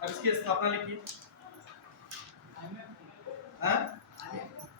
अब इसकी स्थापना लिखिए,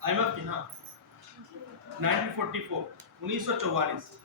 आईएमएफ की, हाँ, 1944, 1944,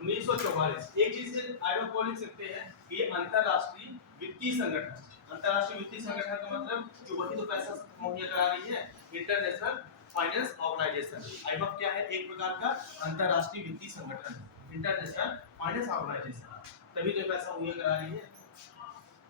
1944। एक चीज से आईएमएफ को लिख सकते हैं कि ये अंतरराष्ट्रीय वित्तीय संगठन, अंतरराष्ट्रीय वित्तीय संगठन का मतलब कि वही तो पैसा मुहैया करा रही है, इंटरनेशनल फाइनेंस ऑर्गेनाइजेशन। आईएमएफ क्या है, एक प्रकार का अंतरराष्ट्रीय वित्तीय संगठन, इंटरनेशनल फाइनेंस ऑर्गेनाइजेशन, तभी तो पैसा मुहैया करा रही है।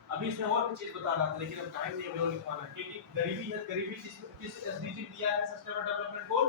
अभी इसमें और भी चीज बता रहा था, लेकिन अब टाइम नहीं है लिखवाना, क्योंकि गरीबी है, गरीबी किस एसडीजी दिया है, सस्टेनेबल डेवलपमेंट गोल,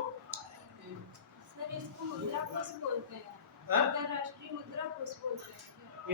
सर इसको मुद्रा कोष बोलते हैं। अंतरराष्ट्रीय मुद्रा कोष बोलते हैं।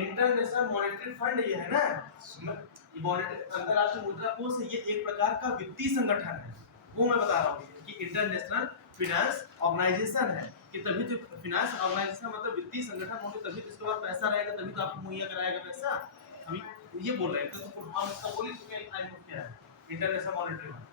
इंटरनेशनल मॉनेटरी फंड ये है ना, अंतरराष्ट्रीय मुद्रा कोष ये एक प्रकार का वित्तीय संगठन है, वो मैं बता रहा हूँ कि इंटरनेशनल फाइनेंस ऑर्गेनाइजेशन है कि तभी तो फाइनेंस ऑर्गेनाइजेशन मतलब वित्तीय संगठन होंगे तभी तो इसके बाद पैसा रहेगा, तभी तो आपको मुहैया कराएगा पैसा। अभी ये बोल रहे हैं तो हम इसका बोलिए तो क्या है इंटरनेशनल मॉनेटरी फंड।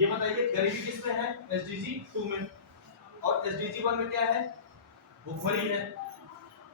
ये बताइए गरीबी किस में है, एसडीजी 2 में, और एसडीजी 1 में क्या है, भुखमरी है।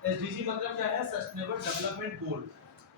एसडीजी मतलब क्या है, सस्टेनेबल डेवलपमेंट गोल,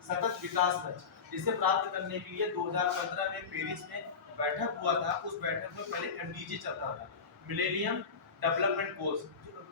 सतत विकास लक्ष्य। इसे प्राप्त करने के लिए 2015 में पेरिस में बैठक हुआ था। उस बैठक में पहले एमडीजी चलता था, मिलेनियम डेवलपमेंट गोल्स।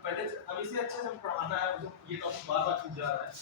पहले अब इसे अच्छे से पढ़ाना है, ये टॉपिक बार-बार छूट जा रहा है।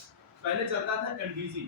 पहले चलता था एमडीजी।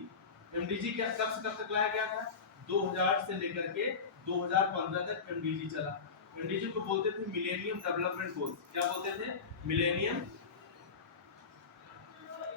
एमडीजी क्या कब से कब तक लाया गया था, 2000 से लेकर के 2015 तक एमडीजी चला। एमडीजी को बोलते थे मिलेनियम डेवलपमेंट गोल्स। क्या बोलते थे, मिलेनियम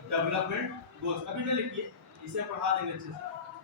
डेवलपमेंट गोल्स। अभी ना लिखिए, इसे पढ़ा देंगे अच्छे से।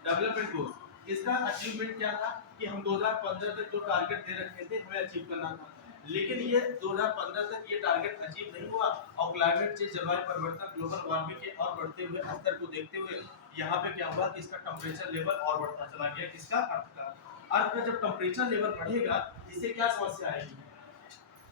डेवलपमेंट गोल्स, इसका अचीवमेंट क्या था कि हम 2015 तक जो टारगेट दे रखे थे हमें अचीव करना था, लेकिन ये 2015 तक ये टारगेट अचीव नहीं हुआ। और क्लाइमेट चेंज, जलवायु परिवर्तन, ग्लोबल वार्मिंग के और बढ़ते हुए स्तर को देखते हुए यहाँ पे क्या हुआ कि इसका टेम्परेचर लेवल और बढ़ता चला गया। किसका, अर्थ का। अर्थ का जब टेम्परेचर लेवल बढ़ेगा इससे क्या समस्या आएगी,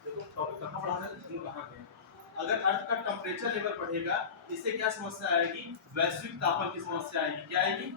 देखो टॉपिक कहाँ पढ़ाना है, कहाँ गए। अगर अर्थ का टेम्परेचर लेवल बढ़ेगा इससे क्या समस्या आएगी, वैश्विक तापन की समस्या आएगी। क्या आएगी,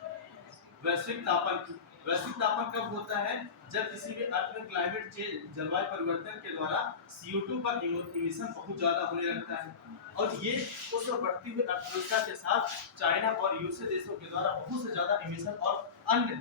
वैश्विक तापन की। वैश्विक तापन कब होता है, जब किसी भी अर्थ में क्लाइमेट चेंज, जलवायु परिवर्तन के द्वारा CO2 का इमिशन बहुत ज्यादा होने लगता है। और ये उस बढ़ती हुई अर्थव्यवस्था के साथ चाइना और यूएसए देशों के द्वारा बहुत से ज्यादा इमिशन और अन्य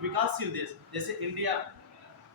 विकासशील देश जैसे इंडिया,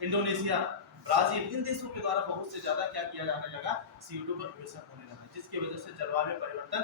इंडोनेशिया, ब्राजील, इन देशों के द्वारा बहुत से ज्यादा क्या किया जाने लगा, CO2 का इमिशन होने लगा, जिसकी वजह से जलवायु परिवर्तन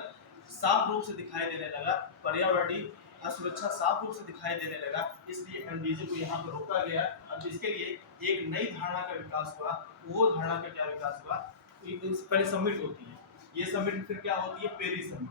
साफ रूप से दिखाई देने लगा, पर्यावरणीय असुरक्षा साफ रूप से दिखाई देने लगा। इसलिए एमडीजी को यहाँ पर रोका गया। अब इसके लिए एक नई धारणा का विकास हुआ। वो धारणा का क्या विकास हुआ, पहले समिट होती है, ये समिट फिर क्या होती है, पेरिस समिट।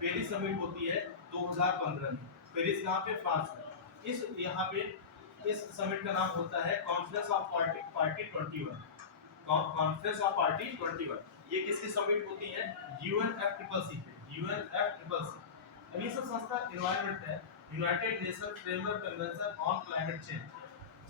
पेरिस समिट होती है 2015 में। पेरिस कहाँ पे, फ्रांस में। इस यहाँ पे इस समिट का नाम होता है conference of party 21। Conference of party 21 ये किसकी समिट होती है, UNFCCC पे, UNFCCC। अब ये सब संस्था एनवायरनमेंट है, United nation framework convention on climate change,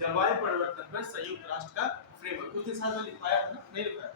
जलवायु परिवर्तन पर संयुक्त राष्ट्र का फ्रेमवर्क। उसके साथ में लिखवाया था ना, नहीं लिखवाया,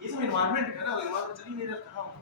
ये सब एनवायरनमेंट है ना, एनवायरनमेंट चल ही नहीं रहा हूं।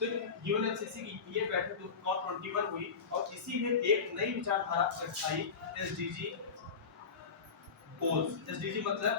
तो UNFCCC की ये बैठक COP21 हुई और इसी में एक नई विचारधारा आई, SDG गोल्स। SDG मतलब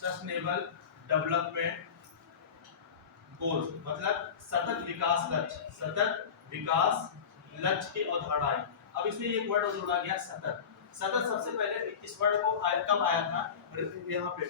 सस्टेनेबल डेवलपमेंट गोल्स, मतलब सतत विकास लक्ष्य, सतत विकास लक्ष्य की अवधारणाएं। अब इसमें एक वर्ड और जोड़ा गया, सतत। सतत सबसे पहले इस वर्ड को कब आया था, यहाँ पे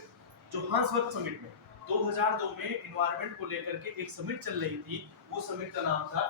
जोहान्सबर्ग समिट में 2002 में एनवायरनमेंट को लेकर के एक समिट चल रही थी। वो समिट का नाम था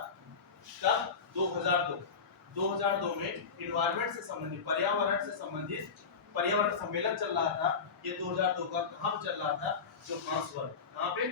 कब, 2002 में एनवायरनमेंट से संबंधित, पर्यावरण से संबंधित पर्यावरण सम्मेलन चल रहा था। ये 2002 का कहाँ पे चल रहा था, जोहान्सबर्ग। कहाँ पे,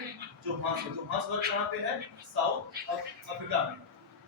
जोहान्सबर्ग कहाँ पे है, साउथ अफ्रीका में।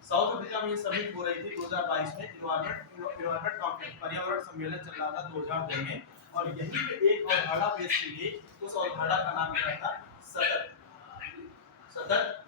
साउथ अफ्रीका में ये समिट हो रही थी 2022 में। एनवायरनमेंट कॉन्फ्रेंस, पर्यावरण सम्मेलन चल रहा था 2002 में। और यहीं पे एक अवधारणा पेश की गई, उस अवधारणा का नाम क्या था, सतत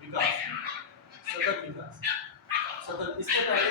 विकास। सतत। इसके पहले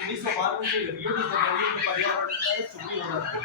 1992 में रियो डी जेनेरियो में पर्यावरण का चुप्पी हो रहा था।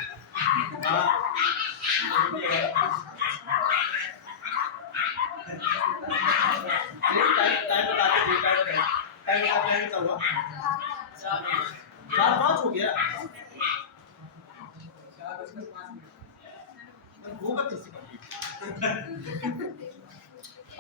टाइम हुआ 4-5 हो गया, होगा किसी कंप्लीट।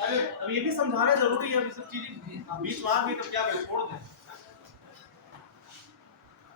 अरे अब ये भी समझाना जरूरी है, अभी सब चीजें बीच में आ गई तो क्या करें, छोड़ दें।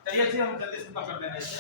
चलिए अच्छे, हम जल्दी से खत्म कर देना इसे।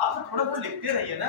आप थोड़ा बहुत लिखते रहिए ना,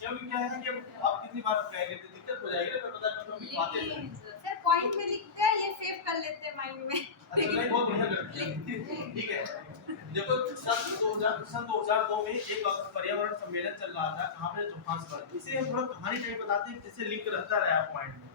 क्योंकि क्या है ना कि आप कितनी बार कह लेते दिक्कत हो जाएगी ना, पता नहीं बातें सर पॉइंट में लिखते हैं, ये सेव कर लेते हैं माइंड में। अच्छा नहीं, बहुत बढ़िया करते हैं, ठीक है। देखो सन 2002 में एक पर्यावरण सम्मेलन चल रहा था, कहाँ पे, जोहान्सबर्ग। इसे हम थोड़ा कहानी टाइप बताते हैं जिससे लिंक रहता रहा पॉइंट में।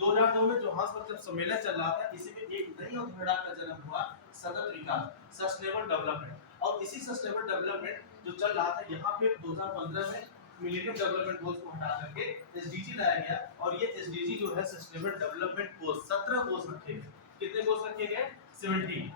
2002 में जोहान्सबर्ग जब सम्मेलन चल रहा था, इसी में एक नई अवधारणा का जन्म हुआ, सतत विकास, सस्टेनेबल डेवलपमेंट। और इसी सस्टेनेबल डेवलपमेंट जो चल रहा था, यहाँ पे 2015 में मिलेनियम डेवलपमेंट गोल्स को हटा करके एसडीजी लाया गया और ये एसडीजी जो है सस्टेनेबल डेवलपमेंट गोल्स 17 गोल्स रखे गए। कितने गोल्स रखे गए? 17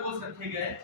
गोल्स रखे गए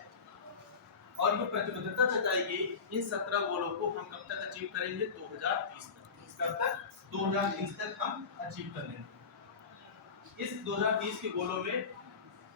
और ये प्रतिबद्धता जताई गई इन 17 गोलों को हम कब तक अचीव करेंगे? 2030 तक। कब तक? 2030 तक हम अचीव कर लेंगे। इस 2030 के गोलों में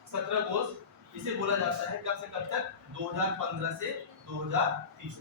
17 गोल्स, इसे बोला जाता है कब से कब तक? 2015 से 2030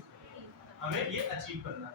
हमें ये अचीव करना है।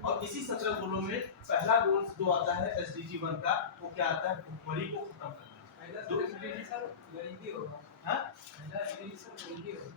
और इसी 17 गोलों में पहला गोल जो आता है एसडीजी 1 का, वो क्या आता है? भुखमरी को खत्म करना। तो एसडीजी सर गरीबी होगा। हाँ, पहला एसडीजी सर गरीबी होगा।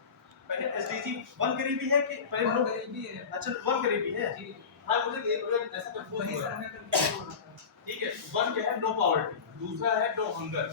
पहले एसडीजी 1 गरीबी है कि पहले वन लोग? गरीबी है। अच्छा 1 गरीबी है। जी हाँ, मुझे एक मिनट ऐसा कंफ्यूज वही हो सर रहा है। हमें कंफ्यूज हो रहा था। ठीक है, 1 क्या है? नो पॉवर्टी, दूसरा है नो हंगर,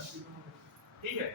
ठीक है,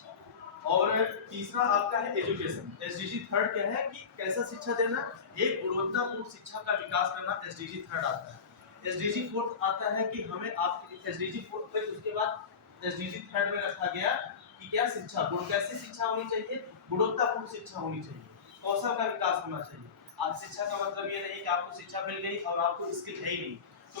और तीसरा आपका है एजुकेशन। एसडीजी 3 क्या है कि कैसा शिक्षा देना? एक गुणवत्तापूर्ण शिक्षा का विकास करना, एसडीजी 3 आता है। एसडीजी 4 आता है कि हमें आप एसडीजी 4 पे उसके बाद एसडीजी 3 में रखा गया कि क्या? शिक्षा गुण, कैसी शिक्षा होनी चाहिए? गुणवत्तापूर्ण शिक्षा होनी चाहिए, कौशल का विकास होना चाहिए। आप शिक्षा का मतलब ये नहीं कि आपको शिक्षा मिल गई और आपको स्किल है ही नहीं, तो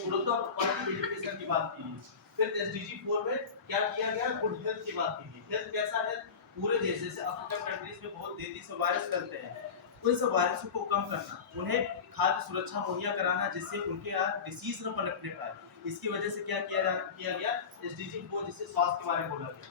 गुणवत्तापूर्ण एजुकेशन की बात की गई। फिर एसडीजी 4 में क्या किया गया? गुड हेल्थ की बात की गई। हेल्थ कैसा है? पूरे देश जैसे अफ्रीकन कंट्रीज में बहुत तेजी से वायरस फैलते हैं, उन सब वायरसों को कम करना, उन्हें खाद्य सुरक्षा मुहैया कराना जिससे उनके यहाँ डिसीज न पनपने पाए। इसकी वजह से क्या किया गया? एसडीजी 4 जिसे स्वास्थ्य के बारे में बोला गया।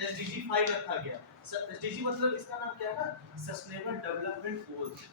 एसडीजी 5 रखा गया। एसडीजी मतलब इसका नाम क्या है ना? Sustainable development goals.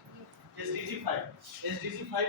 एसडीजी 5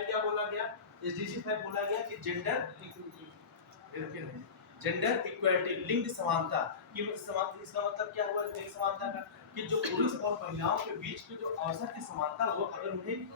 क्या बोला गया? एसडीजी 5 बोला गया कि जेंडर इक्वालिटी, लिंग समानता। कि इसका मतलब क्या हुआ लिंग समानता का? कि जो पुरुष और महिलाओं के बीच की जो अवसर की समानता हो, अगर उन्हें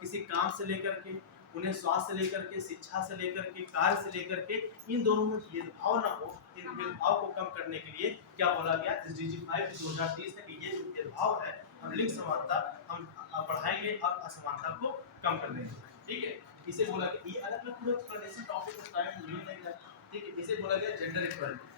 किसी काम से लेकर के, उन्हें स्वास्थ्य से लेकर के, शिक्षा से लेकर के, कार्य से लेकर के, इन दोनों में भेदभाव ना हो, इन भेदभाव को कम करने के लिए क्या बोला गया? एसडीजी 5 2030 तक ये जो भेदभाव है, हम लिंग समानता हम बढ़ाएंगे और असमानता को कम कर देंगे। ठीक है, इसे बोला गया। ये अलग अलग पूरा एक्सप्लेनेशन टॉपिक का टाइम मिल नहीं रहा, ठीक है, इसे बोला गया जेंडर इक्वालिटी।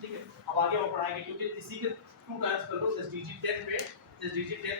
ठीक है, अब आगे वो पढ़ाएंगे क्योंकि इसी के 2 टाइम्स कर लो। एसडीजी 10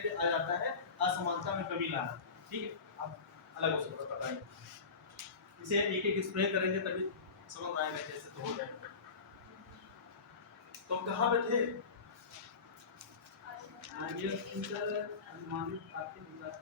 पे आ जाता है असमानता में कमी लाना। ठीक है, अब अलग हो सकता बताएंगे, इसे एक एक एक्सप्लेन करेंगे तभी समझ आएगा कैसे तो हो जाएगा। तो कहां पे थे? आगे इंटर अनुमानित आपके विकास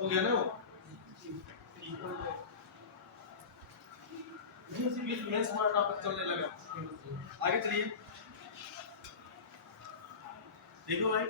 हो गया ना वो? ये इसी बीच में हमारा टॉपिक चलने लगा। आगे चलिए, देखो भाई,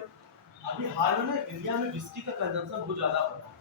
अभी हाल में ना इंडिया में विस्की का कंजम्पशन बहुत ज्यादा हो रहा है।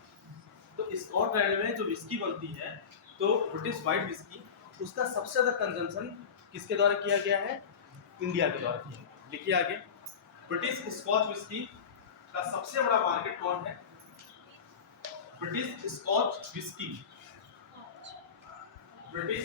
तो स्कॉटलैंड में जो विस्की बनती है, तो ब्रिटिश व्हाइट विस्की, उसका सबसे ज्यादा कंजम्पशन किसके द्वारा किया गया है? इंडिया के द्वारा किया गया। लिखिए आगे, ब्रिटिश स्कॉच विस्की का सबसे बड़ा मार्केट कौन है? British Scotch whisky, British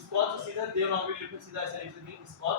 Scotch सीधा देवनागरी लिपि सीधा ऐसे लिख सकते हैं, स्कॉच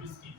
विस्की।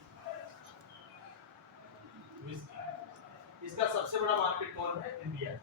इसका सबसे बड़ा मार्केट कौन है? इंडिया।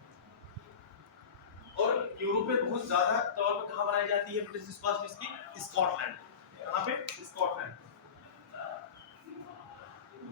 और यूरोप में बहुत ज्यादा तौर पर कहां बनाई जाती है ब्रिटिश स्कॉच विस्की? स्कॉटलैंड। कहां पे? स्कॉटलैंड।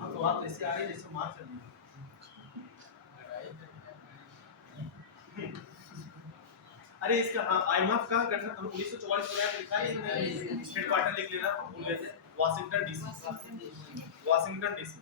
हम तो बात ऐसे आ रही है जैसे मार चल रही है। अरे इसका आईएमएफ का गठन 1944 में लिखा है, हेडक्वार्टर लिख लेना, भूल गए थे, वाशिंगटन डीसी।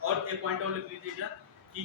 और एक पॉइंट और लिख लीजिएगा कि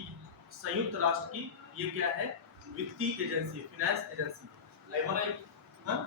संयुक्त राष्ट्र की ये क्या है? वित्तीय एजेंसी, फाइनेंस एजेंसी। आईएमएफ हां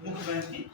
मुख्य बैंक की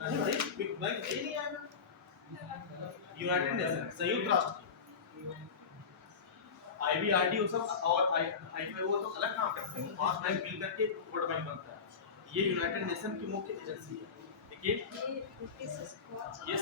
नहीं भाई, बिग बैंक है ही नहीं आईएमएफ। यूनाइटेड नेशन, संयुक्त राष्ट्र की। आईबीआरडी वो सब और आईएमएफ वो तो अलग काम करते हैं, 5 बैंक मिल करके वर्ल्ड बैंक बनता है। ये यूनाइटेड नेशन की मुख्य एजेंसी है। देखिए ये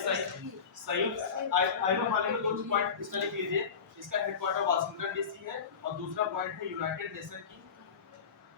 संयुक्त आईएमएफ वाले में 2 पॉइंट इसका लिख लीजिए। इसका हेडक्वार्टर वाशिंगटन डीसी है और दूसरा पॉइंट है यूनाइटेड नेशन की।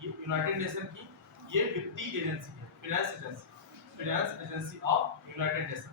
ये यूनाइटेड नेशन की ये वित्तीय एजेंसी है, finance agency of United nation,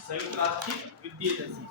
संयुक्त राष्ट्र की वित्तीय एजेंसी।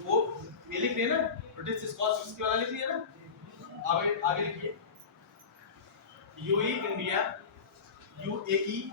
वो ये लिख लिया ना, ब्रिटिश स्कॉच विस्की वाला लिख लिया ना। आगे लिखिए, UAE India, UAE,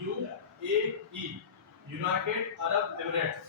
UAE United Arab Emirates,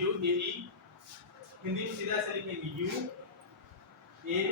UAE Hindi में सीधा ऐसे लिखेंगे यूएई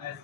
ऐसे,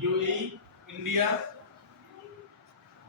यूएई इंडिया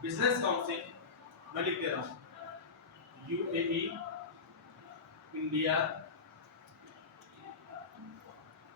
बिजनेस काउंसिल, मैं लिख दे रहा हूं यूएई इंडिया।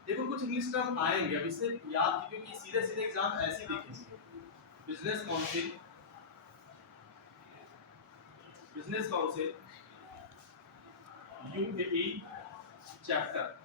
देखो कुछ इंग्लिश टर्म आएंगे, अब इसे याद कीजिए क्योंकि सीधे सीधे एग्जाम ऐसे ही देखेंगे। Business council, business council UAE chapter,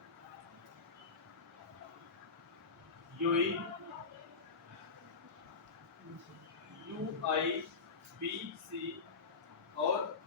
UAE UIBC और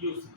यूसी।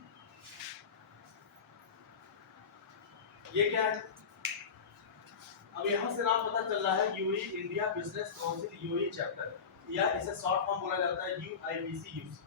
ये क्या है? अब यहां से नाम पता चल रहा है UAE India business council UAE chapter, या इसे शॉर्ट फॉर्म बोला जाता है यूआईबीसी यूसी।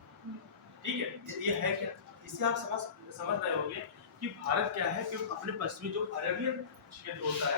ठीक है, ये है क्या? इसे आप समझ रहे होंगे कि भारत क्या है कि अपने पश्चिमी जो अरेबियन क्षेत्र होता है,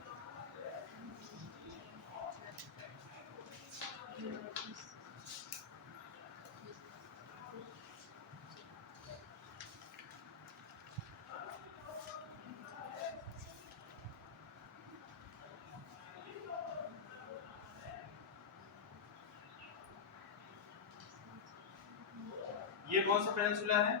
ये कौन सा पेनिनसुला है?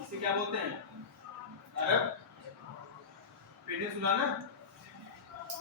इसे क्या बोलते हैं? अरब पेनिनसुला ना?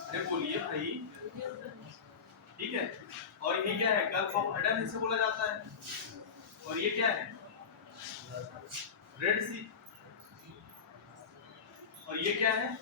अरे बोलिए भाई। ठीक है, और ये क्या है? गल्फ ऑफ एडन इसे बोला जाता है। और ये क्या है? रेड सी। और ये क्या है?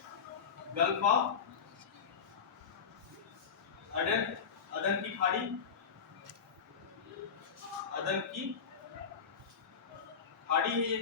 गल्फ ऑफ अडन, अदन की खाड़ी, अदन की खाड़ी है ये।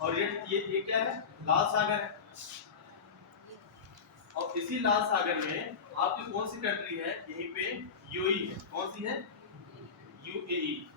और ये क्या है? लाल सागर है। और इसी लाल सागर में आपकी कौन सी कंट्री है? यहीं पे यूएई है। कौन सी है? यूएई।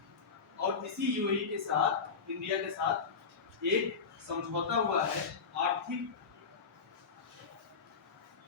और इसी यूएई के साथ, इंडिया के साथ एक समझौता हुआ है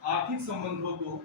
आर्थिक संबंधों को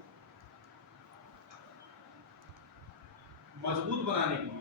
मजबूत बनाने के लिए।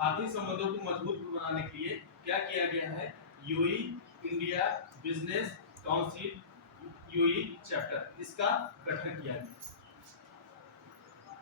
आर्थिक संबंधों को मजबूत बनाने के लिए क्या किया गया है? UAE India business council UAE chapter, इसका गठन किया गया।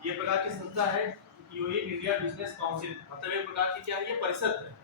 ये प्रकार की संस्था है यूएई इंडिया बिजनेस काउंसिल, मतलब एक प्रकार की क्या है? ये परिषद है।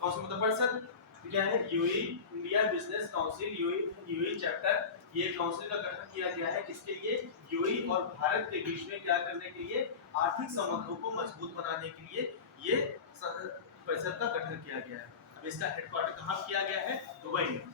कौन सा मतलब परिषद? क्या है? UAE India business council UAE chapter. ये काउंसिल का गठन किया गया है किसके लिए? यूएई और भारत के बीच में क्या करने के लिए? आर्थिक संबंधों को मजबूत बनाने के लिए ये परिषद का गठन किया गया है। अब इसका हेडक्वार्टर कहाँ किया गया है? दुबई में।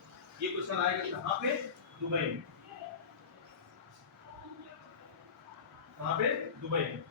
ये क्वेश्चन आएगा कहाँ पे? दुबई में। कहाँ पे? दुबई में।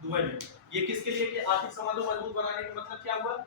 दुबई में। ये किसके लिए? कि आर्थिक संबंधों को मजबूत बनाने का मतलब क्या हुआ?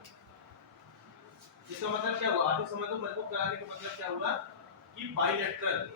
इसका मतलब क्या हुआ? आर्थिक संबंधों को मजबूत बनाने का मतलब क्या हुआ? कि बाइलेटरल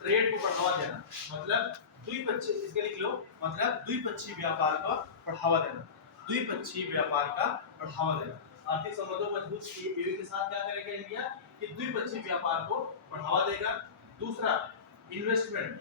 ट्रेड को बढ़ावा देना, मतलब द्विपक्षीय, इसके लिख लो, मतलब द्विपक्षीय व्यापार का बढ़ावा देना। द्विपक्षीय व्यापार का बढ़ावा देना। आर्थिक संबंधों को मजबूत यूएई के साथ क्या करेगा इंडिया? कि द्विपक्षीय व्यापार को बढ़ावा देगा। दूसरा, इन्वेस्टमेंट,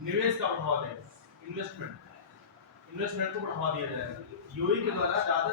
निवेश का बढ़ावा देगा। इन्वेस्टमेंट को बढ़ावा दिया जाएगा। यूएई के द्वारा ज्यादा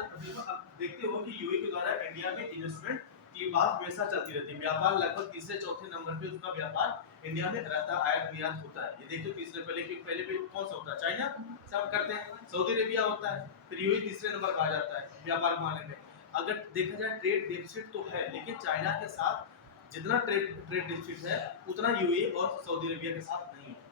देखते हो कि यूएई के द्वारा इंडिया में इन्वेस्टमेंट की बात हमेशा चलती रहती है। व्यापार लगभग तीसरे चौथे नंबर पे उसका व्यापार इंडिया में रहता है, आयात निर्यात होता है। ये देखिए तीसरे पहले पे कौन सा होता है? चाइना, सब करते हैं। सऊदी अरेबिया होता है, फिर यूएई तीसरे नंबर कहा जाता है व्यापार के मामले में। अगर देखा जाए ट्रेड डेफिसिट तो है, लेकिन चाइना के साथ जितना ट्रेड डेफिसिट है उतना यूएई और सऊदी अरेबिया के साथ नहीं है।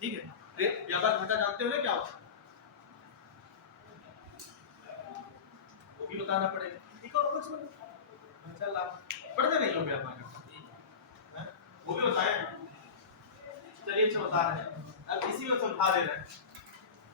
ठीक है, ट्रेड व्यापार घाटा जानते हो ना क्या होता है? वो भी बताना पड़ेगा। ठीक है, कुछ चल रहा पढ़ते नहीं हो व्यापार का, वो भी बताएं। चलिए अच्छा बता रहे हैं, अब इसी में समझा दे रहे हैं।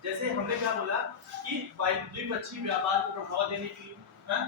जैसे हमने क्या बोला कि द्विपक्षीय व्यापार को बढ़ावा देने के लिए, हाँ?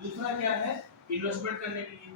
दूसरा क्या है, इन्वेस्टमेंट करने के लिए।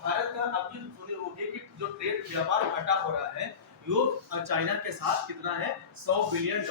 भारत का अब ये सुने होंगे कि जो ट्रेड व्यापार घटा हो रहा है वो चाइना के साथ कितना है, $100 बिलियन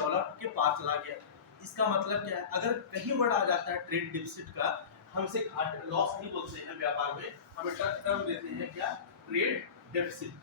के पार चला गया। इसका मतलब क्या है, अगर कहीं वर्ड आ जाता है ट्रेड डिफिसिट का, हमसे घाटा लॉस नहीं बोलते हैं व्यापार में, हम टर्म देते हैं क्या, ट्रेड डेफिसिट।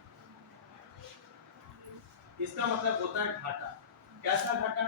इसका मतलब होता है घाटा। कैसा घाटा,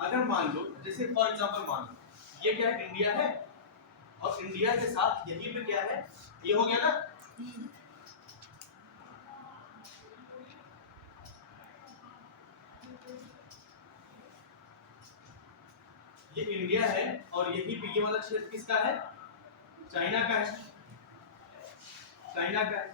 अगर मान लो जैसे फॉर एग्जांपल मान लो ये क्या है, इंडिया है, और इंडिया के साथ यहीं पे क्या है, ये हो गया ना, ये इंडिया है और यही पे ये वाला क्षेत्र किसका है, चाइना का है, चाइना का है।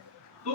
तो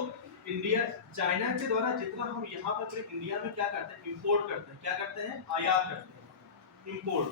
इंडिया चाइना के द्वारा जितना हम यहाँ पर इंडिया में क्या करते हैं, इंपोर्ट करते हैं, क्या करते हैं, आयात करते हैं, इंपोर्ट।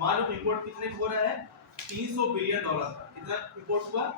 मान लो इंपोर्ट कितने का हो रहा है, $300 बिलियन का। कितना इंपोर्ट हुआ,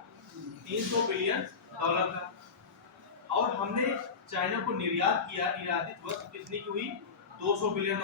$300 बिलियन का। और हमने चाइना को निर्यात किया, निर्यातित वस्तु कितनी की हुई, $200 बिलियन,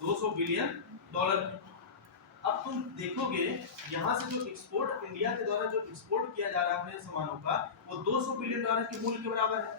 $200 बिलियन। अब तुम देखोगे यहाँ से जो एक्सपोर्ट इंडिया के द्वारा जो एक्सपोर्ट किया जा रहा है अपने सामानों का, वो $200 बिलियन के मूल्य के बराबर है।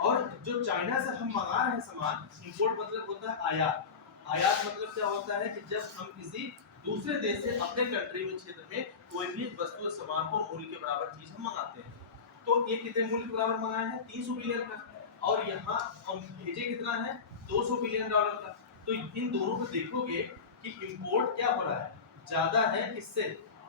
और जो चाइना से हम मंगा रहे हैं सामान, इंपोर्ट मतलब होता है आयात। आयात मतलब क्या होता है कि जब हम किसी दूसरे देश से अपने कंट्री में, क्षेत्र में कोई भी वस्तु सामान को मूल्य के बराबर चीज हम मंगाते हैं, तो ये कितने मूल्य के बराबर मंगाए हैं, $300 बिलियन का, और यहाँ हम भेजे कितना है, $200 बिलियन का। तो इन दोनों को देखोगे कि इंपोर्ट क्या हो रहा है, ज्यादा है किससे,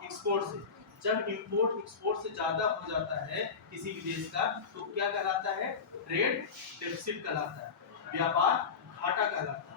एक्सपोर्ट से। जब इंपोर्ट एक्सपोर्ट से ज्यादा हो जाता है किसी भी देश का, तो क्या कहलाता है, ट्रेड डेफिसिट कहलाता है, व्यापार घाटा कहलाता है।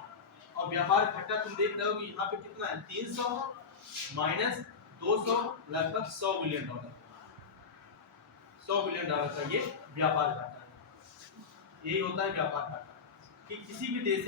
और व्यापार घाटा तुम देख रहे हो कि यहाँ पे कितना है, 300 माइनस 200 लगभग $100 बिलियन, $100 बिलियन का ये व्यापार घाटा है। यही होता है व्यापार घाटा, कि किसी भी देश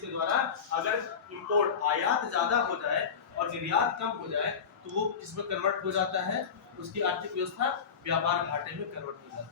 के द्वारा अगर इंपोर्ट आयात ज्यादा हो जाए और निर्यात कम हो जाए, तो वो किसमें कन्वर्ट हो जाता है, उसकी आर्थिक व्यवस्था व्यापार घाटे में कन्वर्ट हो जाती है।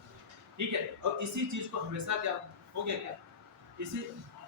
ठीक है, और इसी चीज को हमेशा क्या हो गया, क्या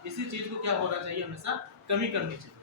इसी चीज को क्या होना चाहिए, हमेशा कमी करनी चाहिए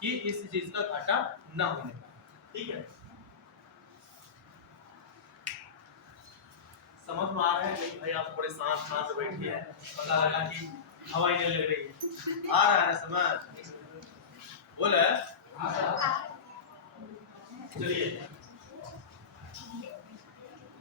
कि इस चीज का घाटा ना होने पाए। ठीक है, समझ में आ रहा है नहीं भाई, आप थोड़े शांत से बैठिए, पता लगा कि हवा ही नहीं लग रही है, आ रहा है ना समझ, बोले चलिए।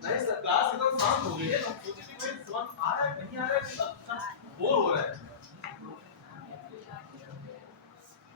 नहीं सर, क्लास एकदम शांत हो गई है, तो हम सोचे कि भाई समझ आ रहा है नहीं आ रहा है, अच्छा बोर हो रहा है।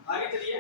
आगे चलिए,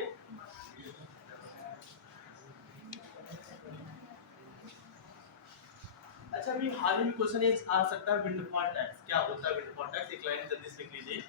अच्छा अभी हाल ही में क्वेश्चन एक आ सकता है, विंडफॉल टैक्स क्या होता है, विंडफॉल टैक्स एक लाइन जल्दी से लिख लीजिए,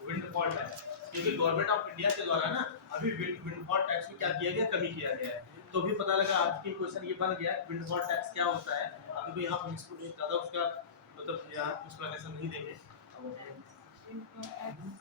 विंडफॉल टैक्स। क्योंकि गवर्नमेंट ऑफ इंडिया के द्वारा ना अभी विंडफॉल टैक्स में क्या किया गया, कमी किया गया है, तो भी पता लगा आपके क्वेश्चन ये बन गया, विंडफॉल टैक्स क्या होता है। अभी भी यहाँ पर ज्यादा उसका मतलब यहाँ एक्सप्लेनेशन नहीं देंगे,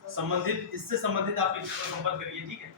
संबंधित इससे संबंधित आप इसको संपर्क करिए। ठीक है,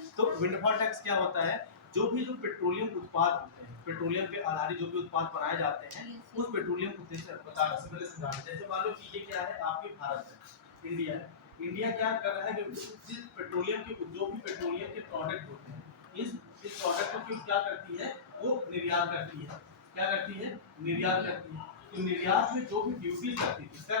तो विंडफॉल टैक्स क्या होता है, जो भी जो पेट्रोलियम उत्पाद होते हैं, पेट्रोलियम पे आधारित जो भी उत्पाद बनाए जाते हैं, उस पेट्रोलियम जैसे मान लो कि ये क्या है, आपके भारत है, इंडिया है, इंडिया क्या कर रहा है कि जिस पेट्रोलियम के जो भी पेट्रोलियम के प्रोडक्ट होते हैं, इस प्रोडक्ट को क्या करती है, वो निर्यात करती है, क्या करती है, निर्यात करती है। तो निर्यात में जो भी ड्यूटीज लगती थी, कर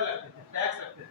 लगते थे, टैक्स लगते थे,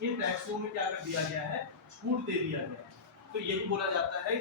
इन टैक्सों में क्या कर दिया गया है, छूट दे दिया गया है। तो यही बोला जाता है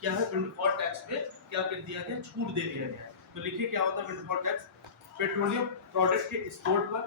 क्या है, विंडफॉल टैक्स में क्या कर दिया गया, छूट दे दिया गया है। तो लिखिए क्या होता है विंडफॉल टैक्स, पेट्रोलियम प्रोडक्ट के एक्सपोर्ट पर,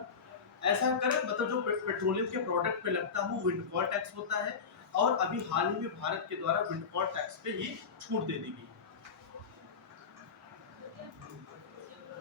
ऐसा करें मतलब जो पेट्रोलियम के प्रोडक्ट पे लगता है वो विंडफॉल टैक्स होता है। और अभी हाल ही में भारत के द्वारा विंडफॉल टैक्स पे ही छूट दे दी गई।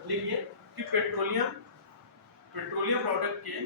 देखिए कि पेट्रोलियम प्रोडक्ट के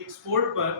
एक्सपोर्ट पर,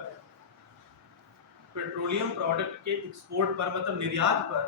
पेट्रोलियम प्रोडक्ट के एक्सपोर्ट पर मतलब निर्यात पर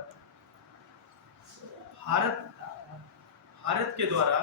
भारत के द्वारा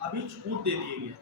अभी छूट दे दिए गए,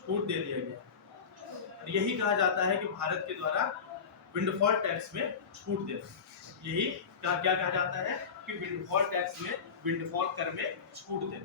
छूट दे दिया गया। यही कहा जाता है कि भारत के द्वारा विंडफॉल टैक्स में छूट दे, यही क्या कहा जाता है कि विंडफॉल टैक्स में, विंडफॉल कर में छूट दे।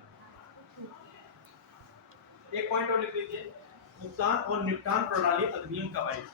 एक पॉइंट और लिख लीजिए, भुगतान और निपटान प्रणाली अधिनियम कब आई थी,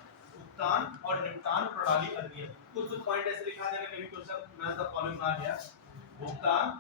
भुगतान और निपटान प्रणाली अधिनियम। कुछ पॉइंट ऐसे लिखा देना, कभी क्वेश्चन मैच द फॉलोइंग आ गया, भुगतान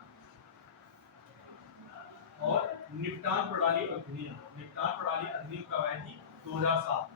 और निपटान प्रणाली अधिनियम। निपटान प्रणाली अधिनियम कब आई थी? 2007।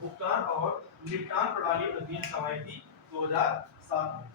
भुगतान और निपटान प्रणाली अधिनियम कब आई थी? 2007 में।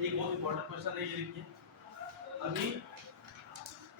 एक बहुत इंपॉर्टेंट क्वेश्चन है, ये लिखिए। अभी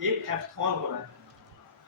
एक हैकाथॉन हो रहा है।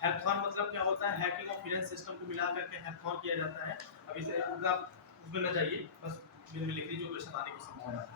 हैकाथॉन मतलब क्या होता है? हैकिंग ऑफ फाइनेंस सिस्टम को मिला करके हैकाथॉन किया जाता है। अभी से उतना उसमें ना जाइए, बस में लिख लीजिए क्वेश्चन आने की संभावना है।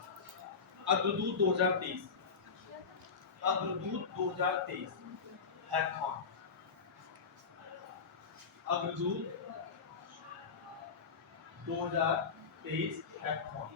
अग्रदूत 2023, अग्रदूत 2023 हैकाथॉन, अग्रदूत 2023 हैकाथॉन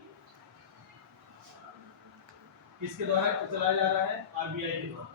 किसके द्वारा चलाया जा रहा है? आरबीआई के द्वारा।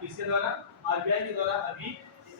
किसके द्वारा? आरबीआई के द्वारा अभी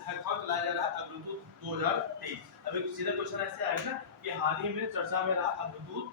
हैकाथॉन चलाया जा रहा है, अग्रदूत 2023। अभी सीधा क्वेश्चन ऐसे आएगा ना कि हाल ही में चर्चा में रहा अग्रदूत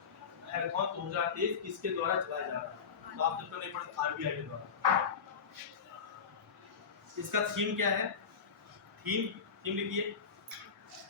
हैकाथॉन 2023 किसके द्वारा चलाया जा रहा है? तो आप जब तो नहीं पढ़ते, आरबीआई के द्वारा। इसका थीम क्या है? थीम लिखिए,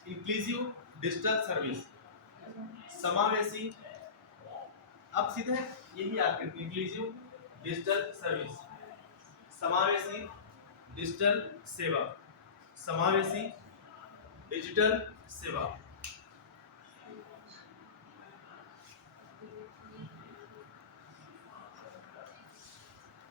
इंक्लूसिव डिजिटल सर्विस, समावेशी। अब सीधे यही आपके इंक्लूसिव डिजिटल सर्विस, समावेशी डिजिटल सेवा, समावेशी डिजिटल सेवा।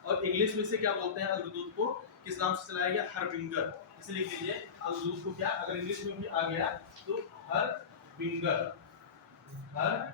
और इंग्लिश में से क्या बोलते हैं अग्रदूत को? किस नाम से चलाया गया? हरविंगर। इसे लिख लीजिए, अग्रदूत को क्या, अगर इंग्लिश में भी आ गया तो हरविंगर, हरविंगर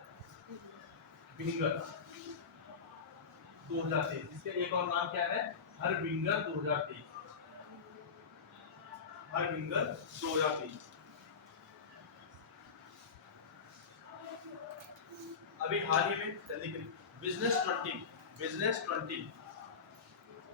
2023। इसका एक और नाम क्या है? हरविंगर 2023, हरविंगर 2023। अभी हाल ही में जल्दी करिए, बिजनेस 20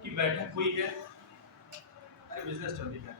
की बैठक हुई है। अरे बिजनेस 20 क्या है?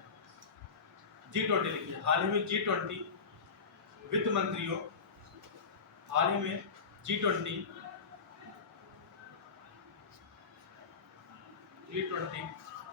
G20 लिखिए। हाल ही में G20 वित्त मंत्रियों, हाल ही में G20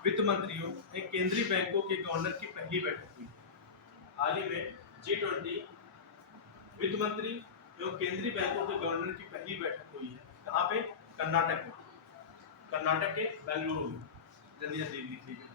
वित्त मंत्रियों एक केंद्रीय बैंकों के गवर्नर की पहली बैठक हुई। हाल ही में G20 वित्त मंत्री एवं केंद्रीय बैंकों के गवर्नर की पहली बैठक हुई है। कहाँ पे? कर्नाटक में, कर्नाटक के बेंगलुरु में। जल्दी जल्दी लिख लीजिए,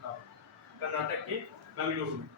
कर्नाटक के बेंगलुरु में।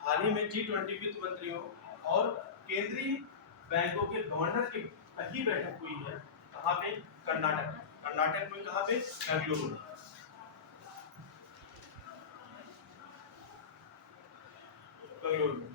हाल ही में G20 वित्त मंत्रियों और केंद्रीय बैंकों के गवर्नर की पहली बैठक हुई है। कहाँ पे? कर्नाटक में। कर्नाटक में कहाँ पे? बेंगलुरु में। बेंगलुरु में।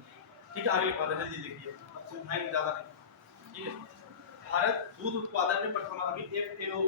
ठीक है, आगे लिखवा दे, जल्दी लिखिए, सुनाएंगे ज्यादा नहीं। ठीक है, भारत दूध उत्पादन में प्रथम। अभी एफएओ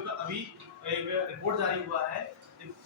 का अभी एक रिपोर्ट जारी हुआ है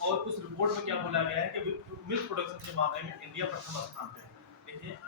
और उस रिपोर्ट में क्या बोला गया है कि मिल्क प्रोडक्शन के मामले में इंडिया प्रथम स्थान पे है। देखिए,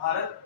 भारत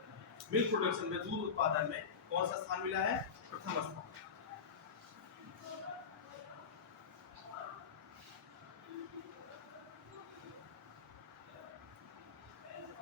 मिल्क प्रोडक्शन में, दूध उत्पादन में कौन सा स्थान मिला है? प्रथम स्थान।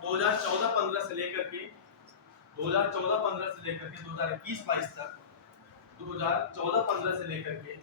दो 2014-15 से लेकर के 2014-15 से लेकर के 2021-22 तक, 2014-15 से लेकर के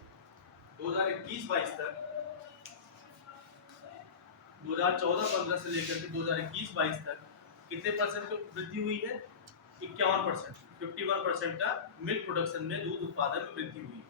2021-22 तक, 2014-15 से लेकर के 2021-22 तक कितने परसेंट की वृद्धि हुई है? 51%, 51% का मिल्क प्रोडक्शन में, दूध उत्पादन में वृद्धि हुई है।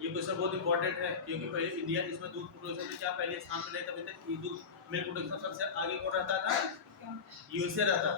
ये क्वेश्चन बहुत इंपॉर्टेंट है क्योंकि पहले इंडिया इसमें दूध प्रोडक्शन में क्या पहले स्थान पे नहीं था। अभी तक दूध मिल्क प्रोडक्शन सबसे आगे कौन रहता था? यूएसए रहता था।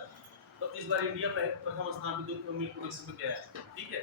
तो इस बार इंडिया प्रथम स्थान पे दूध मिल्क प्रोडक्शन पे गया है। ठीक है,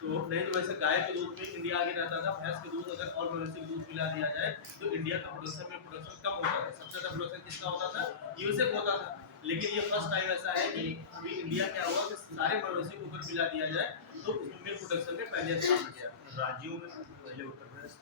तो नहीं तो वैसे गाय के दूध में इंडिया आगे रहता था। भैंस के दूध अगर और मवेशी के दूध मिला दिया जाए तो इंडिया का प्रोडक्शन में प्रोडक्शन कम होता है। सबसे ज्यादा प्रोडक्शन किसका होता था? यूएसए का होता था। लेकिन ये फर्स्ट टाइम ऐसा है कि अभी इंडिया क्या हुआ कि सारे मवेशी को ऊपर मिला दिया जाए तो मिल्क प्रोडक्शन में पहले स्थान पे गया। राज्यों में पहले उत्तर प्रदेश,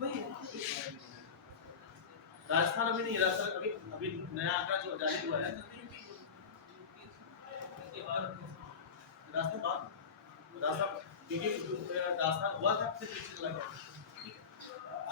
वही राजस्थान अभी नहीं, राजस्थान अभी नया आंकड़ा जो जारी हुआ है राजस्थान बात, राजस्थान क्योंकि राजस्थान हुआ था फिर पीछे चला गया।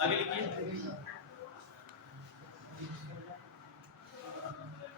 आगे लिखिए।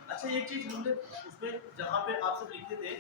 अच्छा, एक चीज हमने उसमें जहाँ पे आप सब लिखते थे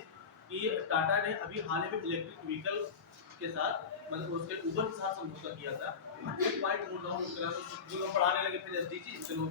कि टाटा ने अभी हाल ही में इलेक्ट्रिक व्हीकल के साथ मतलब उसके ऊपर के साथ समझौता किया था। एक पॉइंट नोट डाउन करा जो हम पढ़ाने लगे फिर एसडीजी, चलो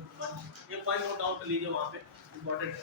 एक पॉइंट नोट डाउन कर लीजिए, वहां पे इंपॉर्टेंट है।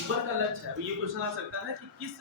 ऊपर का लक्ष्य है, ये क्वेश्चन आ सकता है कि किस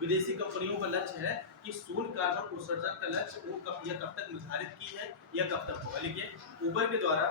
विदेशी कंपनियों का लक्ष्य है कि शून्य कार्बन उत्सर्जन का लक्ष्य वो कब तक निर्धारित की है या कब तक होगा। लिखिए ऊबर के द्वारा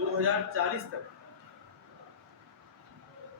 2040 तक,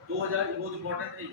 2000 बहुत इंपॉर्टेंट है,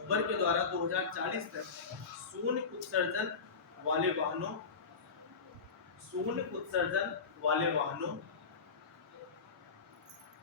ऊबर के द्वारा 2040 तक शून्य उत्सर्जन वाले वाहनों,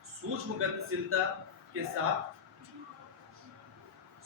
सूक्ष्म गतिशीलता के साथ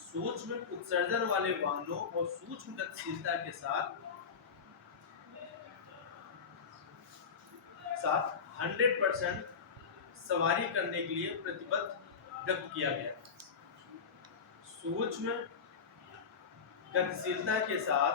सूक्ष्म उत्सर्जन वाले वाहनों और सूक्ष्म गतिशीलता के साथ 100% सवारी करने के लिए प्रतिबद्ध व्यक्त किया गया। सूक्ष्म गतिशीलता के साथ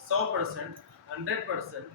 100%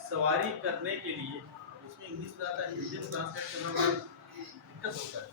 सवारी करने के लिए, इसमें इंग्लिश बताता है, हिंदी में ट्रांसलेट करना बड़ा दिक्कत होता है,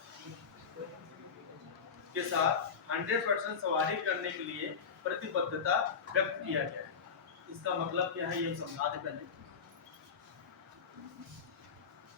के साथ 100% सवारी करने के लिए प्रतिबद्धता व्यक्त किया गया है। इसका मतलब क्या है ये समझा दे पहले।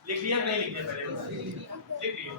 लिख लिया नहीं लिख लिया? पहले लिख लिया।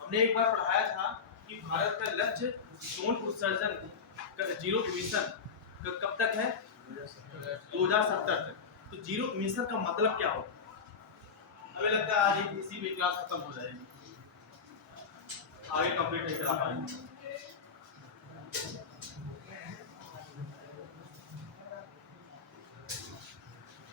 हमने एक बार पढ़ाया था कि भारत का लक्ष्य शून्य उत्सर्जन जीरो इमिशन कब तक है? 2070 तक। तो जीरो इमिशन का मतलब क्या होगा? हमें लगता है आज इसी में क्लास खत्म हो जाएगी, आगे कंप्लीट नहीं करा पाएंगे।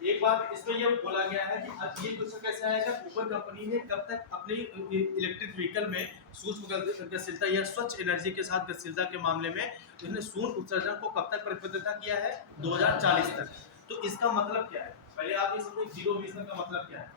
एक बात इसमें यह बोला गया है कि अब ये क्वेश्चन कैसे आएगा, ऊबर कंपनी ने कब तक अपनी इलेक्ट्रिक व्हीकल में सूक्ष्म गतिशीलता या स्वच्छ एनर्जी के साथ गतिशीलता के मामले में उसने शून्य उत्सर्जन को कब तक प्रतिबद्धता किया है? 2040 तक। तो इसका मतलब क्या है? पहले आप ये समझो जीरो इमिशन का मतलब क्या है।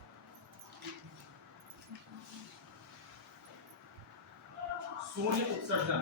शून्य उत्सर्जन,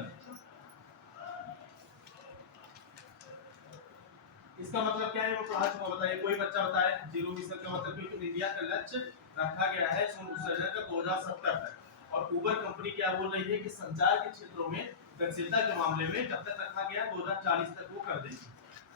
इसका मतलब क्या है वो पढ़ा चुका, बताइए कोई बच्चा बताए जीरो इमिशन का मतलब। क्योंकि इंडिया का लक्ष्य रखा गया है शून्य उत्सर्जन का 2070 तक, और ऊबर कंपनी क्या बोल रही है कि संचार के क्षेत्रों में गतिशीलता के मामले में कब तक रखा गया? 2040 तक वो कर देगी।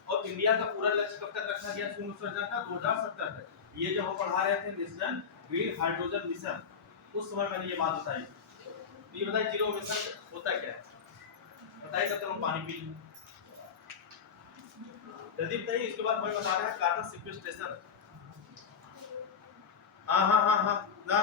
और इंडिया का पूरा लक्ष्य कब तक रखा गया शून्य उत्सर्जन का? 2070 तक। ये जो हम पढ़ा रहे थे नेशनल ग्रीन हाइड्रोजन मिशन, उस समय मैंने ये बात बताई। ये बताइए जीरो इमिशन होता क्या है, बताइए तब तक हम पानी पी लें। जल्दी बताइए। इसके बाद मैं बता रहा है कार्बन सिक्वेस्ट्रेशन। हाँ ना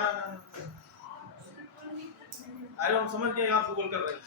अरे हम समझ गए आप गूगल कर रहे हैं।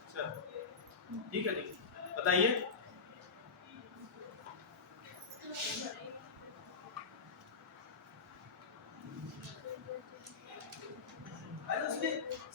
अच्छा ठीक है बताइए। अरे उसके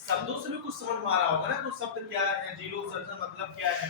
शब्दों से भी कुछ समझ में आ रहा होगा ना, तो शब्द क्या है, जीरो उत्सर्जन मतलब क्या है।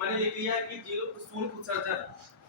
मैंने लिख लिया कि जीरो शून्य उत्सर्जन,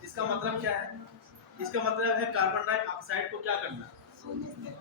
इसका मतलब क्या है? इसका मतलब है कार्बन डाइऑक्साइड को क्या करना?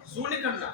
शून्य करना।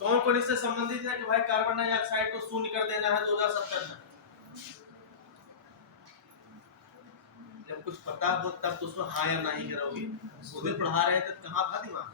कौन कौन इससे संबंधित है कि भाई कार्बन डाइऑक्साइड को शून्य कर देना है 2070 में? जब कुछ पता हो तब तो उसमें हाँ या ना ही करोगे। उधर पढ़ा रहे थे कहाँ था दिमाग?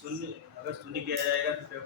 शून्य, अगर शून्य किया जाएगा तो क्या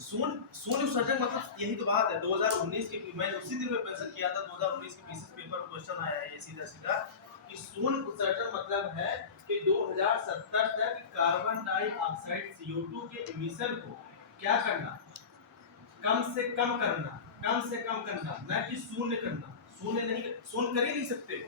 शून्य उत्सर्जन मतलब यही तो बात है। 2019 के मैं उसी दिन में मेंशन किया था, 2019 के पीसीएस पेपर में क्वेश्चन आया है ये सीधा कि शून्य उत्सर्जन मतलब है कि 2070 तक कार्बन डाइऑक्साइड CO2 के इमिशन को क्या करना? कम से कम करना, न कि शून्य करना। शून्य नहीं, शून्य कर ही नहीं सकते हो।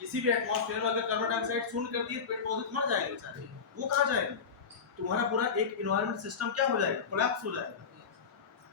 किसी भी एटमॉस्फेयर में अगर कार्बन डाइऑक्साइड शून्य कर दिए पेड़ पौधे मर जाएंगे बेचारे, वो कहाँ जाएंगे? तुम्हारा पूरा एक एनवायरनमेंट सिस्टम क्या हो जाएगा? कोलैप्स हो जाएगा,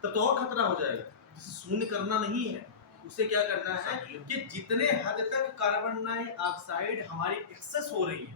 तब तो और खतरा हो जाएगा। शून्य करना नहीं है, उसे क्या करना है कि जितने हद तक कार्बन डाइऑक्साइड हमारी एक्सेस हो रही है,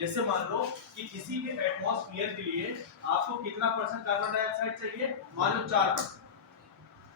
जैसे मान लो कि किसी भी एटमॉस्फेयर के लिए आपको कितना % कार्बन डाइऑक्साइड चाहिए, मान लो 4%,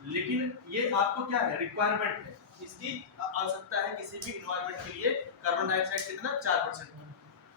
लेकिन ये आपको क्या है? रिक्वायरमेंट है, इसकी आवश्यकता है किसी भी एनवायरनमेंट के लिए कार्बन डाइऑक्साइड कितना? 4%।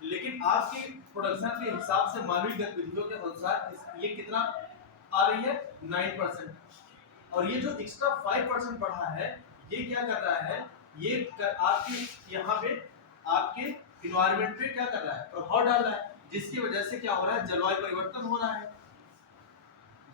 लेकिन आपकी प्रोडक्शन के हिसाब से मानवीय गतिविधियों के अनुसार ये कितना आ रही है? 9%। और ये जो एक्स्ट्रा 5% बढ़ा है, ये क्या कर रहा है? आपके यहाँ पे आपके इन्वायरमेंट पे क्या कर रहा है, प्रभाव डाल रहा है, जिसकी वजह से क्या हो रहा है, जलवायु परिवर्तन हो रहा है,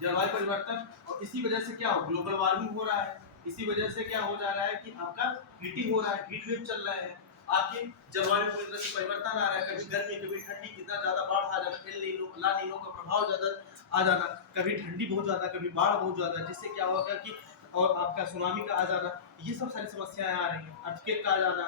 जलवायु परिवर्तन। और इसी वजह से क्या हो, ग्लोबल वार्मिंग हो रहा है। इसी वजह से क्या हो जा रहा है कि आपका हीटिंग हो रहा है, हीट वेव चल रहा है, आपके जलवायु पूरी तरह से परिवर्तन आ रहा है, कभी गर्मी कभी ठंडी, कितना ज्यादा बाढ़ आ जाना, एल नीनो ला नीनो का प्रभाव ज्यादा आ जाना, कभी ठंडी बहुत ज्यादा कभी बाढ़ बहुत ज्यादा, जिससे क्या होगा कि और आपका सुनामी का आ जाना, ये सब सारी समस्याएं आ रही हैं, अर्थक्वेक का आ जाना,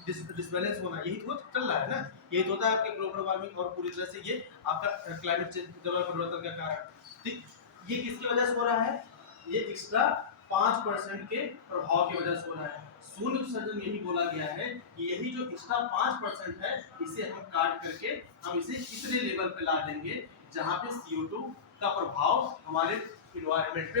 डिसबैलेंस होना, यही तो चल रहा है ना, यही तो होता है आपके ग्लोबल वार्मिंग और पूरी तरह से ये आपका क्लाइमेट चेंज, जलवायु परिवर्तन का कारण। ठीक, ये किसकी वजह से हो रहा है, ये एक्स्ट्रा 5% के प्रभाव की वजह से हो रहा है। शून्य उत्सर्जन यही बोला गया है कि यही जो एक्स्ट्रा 5% है, इसे हम काट करके हम इसे इतने लेवल पे ला देंगे जहां पे CO2 का प्रभाव हमारे इन्वायरमेंट पे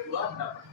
पूरा न पड़े।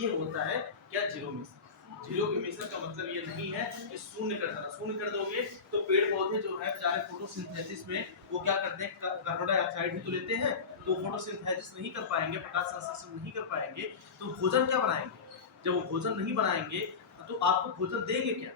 ये होता है क्या, जीरो मिशन। जीरो मिशन का मतलब ये नहीं है कि शून्य कर देना, शून्य कर दोगे तो पेड़ पौधे जो है बेचारे फोटोसिंथेसिस में वो क्या करते हैं, कार्बन डाइऑक्साइड भी तो लेते हैं, तो फोटोसिंथेसिस नहीं कर पाएंगे, प्रकाश संश्लेषण नहीं कर पाएंगे, तो भोजन क्या बनाएंगे, जब वो भोजन नहीं बनाएंगे तो आपको भोजन देंगे क्या,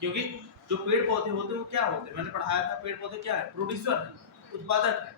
क्योंकि जो पेड़ पौधे होते हैं वो क्या होते हैं, मैंने पढ़ाया था, पेड़ पौधे क्या है, प्रोड्यूसर है, उत्पादक है।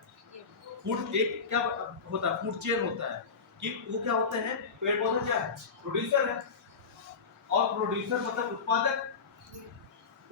फूड एक क्या होता है, फूड चेन होता है कि वो क्या होते हैं, पेड़ पौधे क्या है, प्रोड्यूसर है, और प्रोड्यूसर मतलब उत्पादक।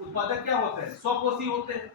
उत्पादक क्या होते हैं, स्वपोषी होते हैं।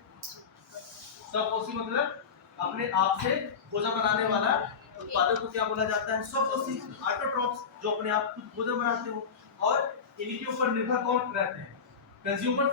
स्वपोषी मतलब अपने आप से भोजन बनाने वाला उत्पादक को क्या बोला जाता है, स्वपोषी, ऑटोट्रॉप्स, जो अपने आप खुद भोजन बनाते हो। और इनके ऊपर निर्भर कौन रहते हैं, कंज्यूमर,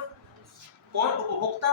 कौन, उपभोक्ता।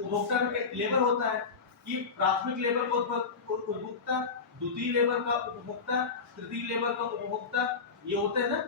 उपभोक्ता का लेवल होता है कि प्राथमिक लेवल का उपभोक्ता, द्वितीय लेवल का उपभोक्ता, तृतीय लेवल का उपभोक्ता, ये होते हैं ना।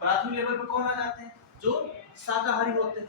प्राथमिक लेवल पर कौन आ जाते हैं, जो शाकाहारी होते हैं,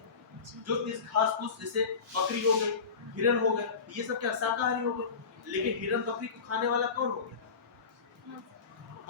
जो इस घास फूस जैसे बकरी हो गई, हिरन हो गए, ये सब क्या शाकाहारी हो गए। लेकिन हिरन बकरी को खाने वाला कौन हो गया,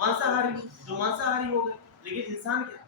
मांसाहारी, जो मांसाहारी हो गए। लेकिन इंसान क्या,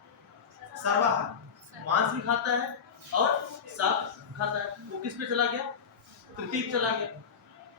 सर्वाहारी, मांस भी खाता है और शाक खाता है, वो किस पे चला गया, तृतीय चला गया।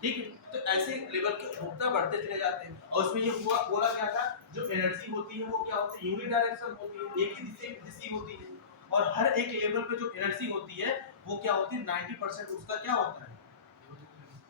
ठीक है, तो ऐसे लेवल के उपभोक्ता बढ़ते चले जाते हैं। और उसमें ये हुआ बोला क्या था, जो एनर्जी होती है वो क्या होती है, यूनिडायरेक्शनल होती है, एक ही दिशा होती है। और हर एक लेवल पे जो एनर्जी होती है वो क्या होती है, 90% उसका क्या होता है,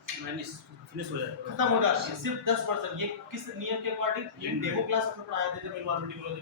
फिनिश हो जाएगा, खत्म हो जाती है। सिर्फ 10%, ये किस नियम के अकॉर्डिंग, ये डेमो क्लास में पढ़ाया था जब एनवायरमेंट इकोलॉजी,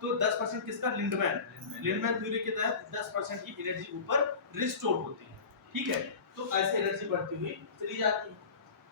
तो 10% किसका, लिंडमैन थ्योरी के तहत 10% की एनर्जी ऊपर रिस्टोर होती है। ठीक है, तो ऐसे एनर्जी बढ़ती हुई चली जाती है।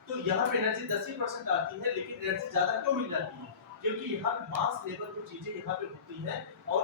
तो यहाँ पे एनर्जी 10% आती है, लेकिन एनर्जी ज्यादा क्यों मिल जाती है, क्योंकि यहाँ पे मास लेवल की चीजें यहाँ पे होती है और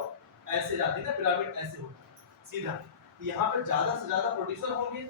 ऐसे जाती है ना, पिरामिड ऐसे होता है सीधा। यहाँ पे ज्यादा से ज्यादा प्रोड्यूसर होंगे,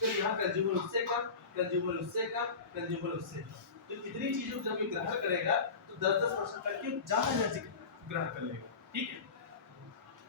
फिर यहाँ कंज्यूमर उससे कम, कंज्यूमर उससे कम, कंज्यूमर उससे कम। तो इतनी चीजों जब ये ग्रहण करेगा तो 10-10% करके ज्यादा एनर्जी ग्रहण कर लेगा। ठीक है,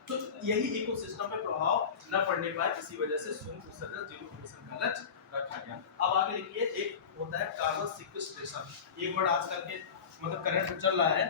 तो यही इकोसिस्टम पे प्रभाव न पड़ने पाए, इसी वजह से शून्य उत्सर्जन, जीरो इमिशन का लक्ष्य रखा गया। अब आगे लिखिए, एक होता है कार्बन सिक्वेस्ट्रेशन, एक वर्ड आजकल के मतलब करंट में चल रहा है,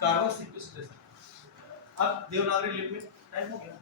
कार्बन सिक्वेस्ट्रेशन। अब देवनागरी लिपि में टाइम हो गया,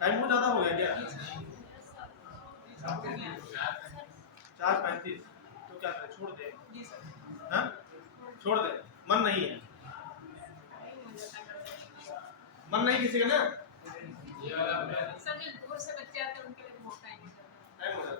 टाइम बहुत ज्यादा हो गया क्या, 4:35, तो क्या करें, छोड़ दे, हाँ छोड़ दे, मन नहीं है, मन नहीं किसी का ना, ये वाला सर जो दूर से बच्चे आते हैं उनके लिए बहुत टाइम हो जाता है। टाइम हो जाता है।